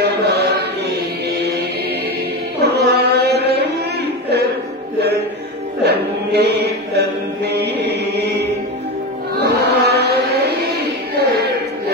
மரணமாக்கினே. பாறை கற்ற தன்னை தந்தே, பாறை கற்ற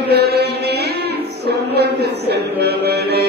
எங்களை நீ சுமந்து செல்பவரே,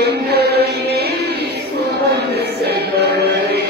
எங்களை நீ சுமந்து செல்பவரே,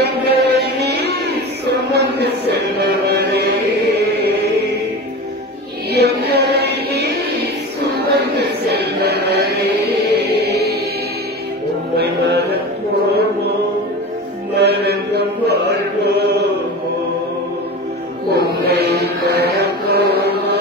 எங்களை நீ சுமந்து செல்பவரே, எங்களை நீ சுமந்து செல்பவரே, உம்மை மறப்போமோ மறந்தும் வாழ்வோமோ, உம்மை மறப்போமோ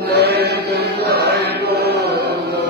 மறந்தும் வாழ்வோமோ,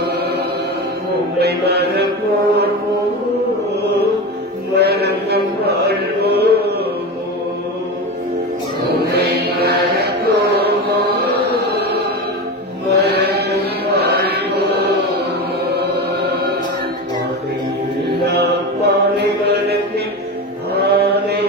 உம்மை மறப்போமோ மறந்தும் வாழ்வோமோ, உம்மை மறப்போமோ மறந்தும் வாழ்வோமோ. ஆதையில்லா பாலைவனத்தில் ஆனை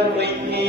அமைத்தீ,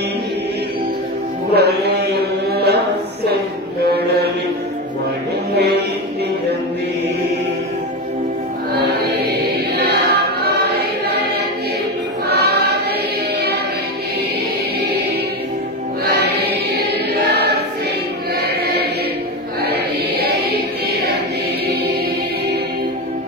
வழியில்லா செங்கடலில் வழியை திறந்தீ.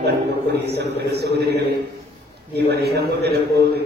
அன்புக்குரிய சகோதர சகோதரிகளே, இவரை நம்புகிற போது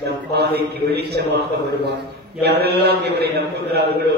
நம் பாதைக்கு வெளிச்சமாக வருவார். யாரெல்லாம் இவரை நம்புகிறார்களோ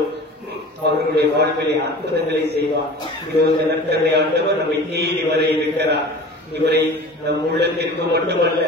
அவர்களுடைய வாழ்விலே அற்புதங்களை செய்வார். இவருடைய நற்கருணை ஆண்டவர் நம்மை தேடி வர இருக்கிறார். இவரை நம் உள்ளத்திற்கு மட்டுமல்ல,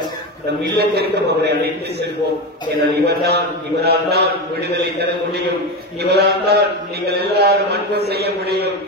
நம் இல்லத்திற்கும் அவரை அழைத்து செல்வோம். ஏனால் இவரால் தான் விடுதலை தர முடியும். இவரால் தான் நீங்கள் எல்லாரும் அன்பு செய்ய முடியும்.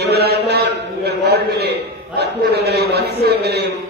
இவரால் தான் உங்கள் வாழ்விலே அற்புதங்களையும் அதிசயங்களையும்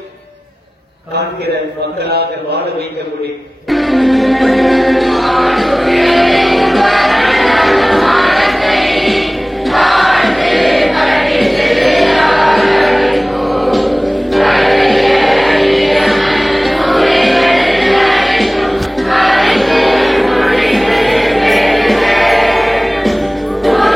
காண்கிற மக்களாக வாழ வைக்க முடியும்.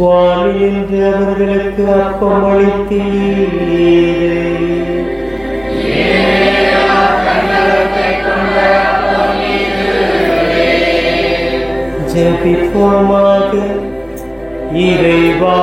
வானின்று அவர்களுக்கு அப்பம் அளித்தீரே, ஜெபிப்போமாக. இறைவா,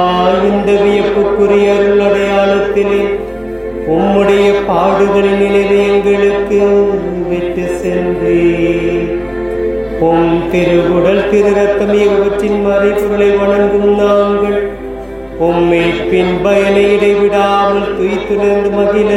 இந்த வியப்புக்குரிய அருள் அடையாளத்திலே உம்முடைய பாடுகளின் நினைவை எங்களுக்கு விட்டு சென்றீர். உம் திருவுடல் திருரத்தம் இவற்றின் மறைப்புகளை வணங்கும் நாங்கள் உம்மை பின் பயனை இடைவிடாமல் துய்த்துணர்ந்து மகிழ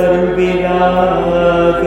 அருள்வீராக.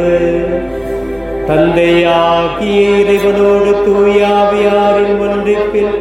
தந்தையாகிய இறைவனோடு தூயாவியாரின் ஒன்றிப்பில்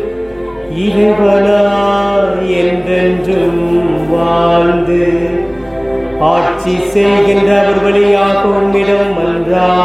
இறைவனா என்றென்றும் வாழ்ந்து ஆட்சி செய்கின்ற அவர் வழியாக உம்மிடம் மன்றாடுகின்றோம்.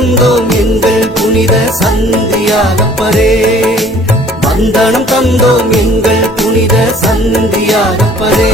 தந்தோம் எங்கள் புனித சந்தியாகப்பரே. வந்தனம் தந்தோம் எங்கள் புனித சந்தியாகப்பரே.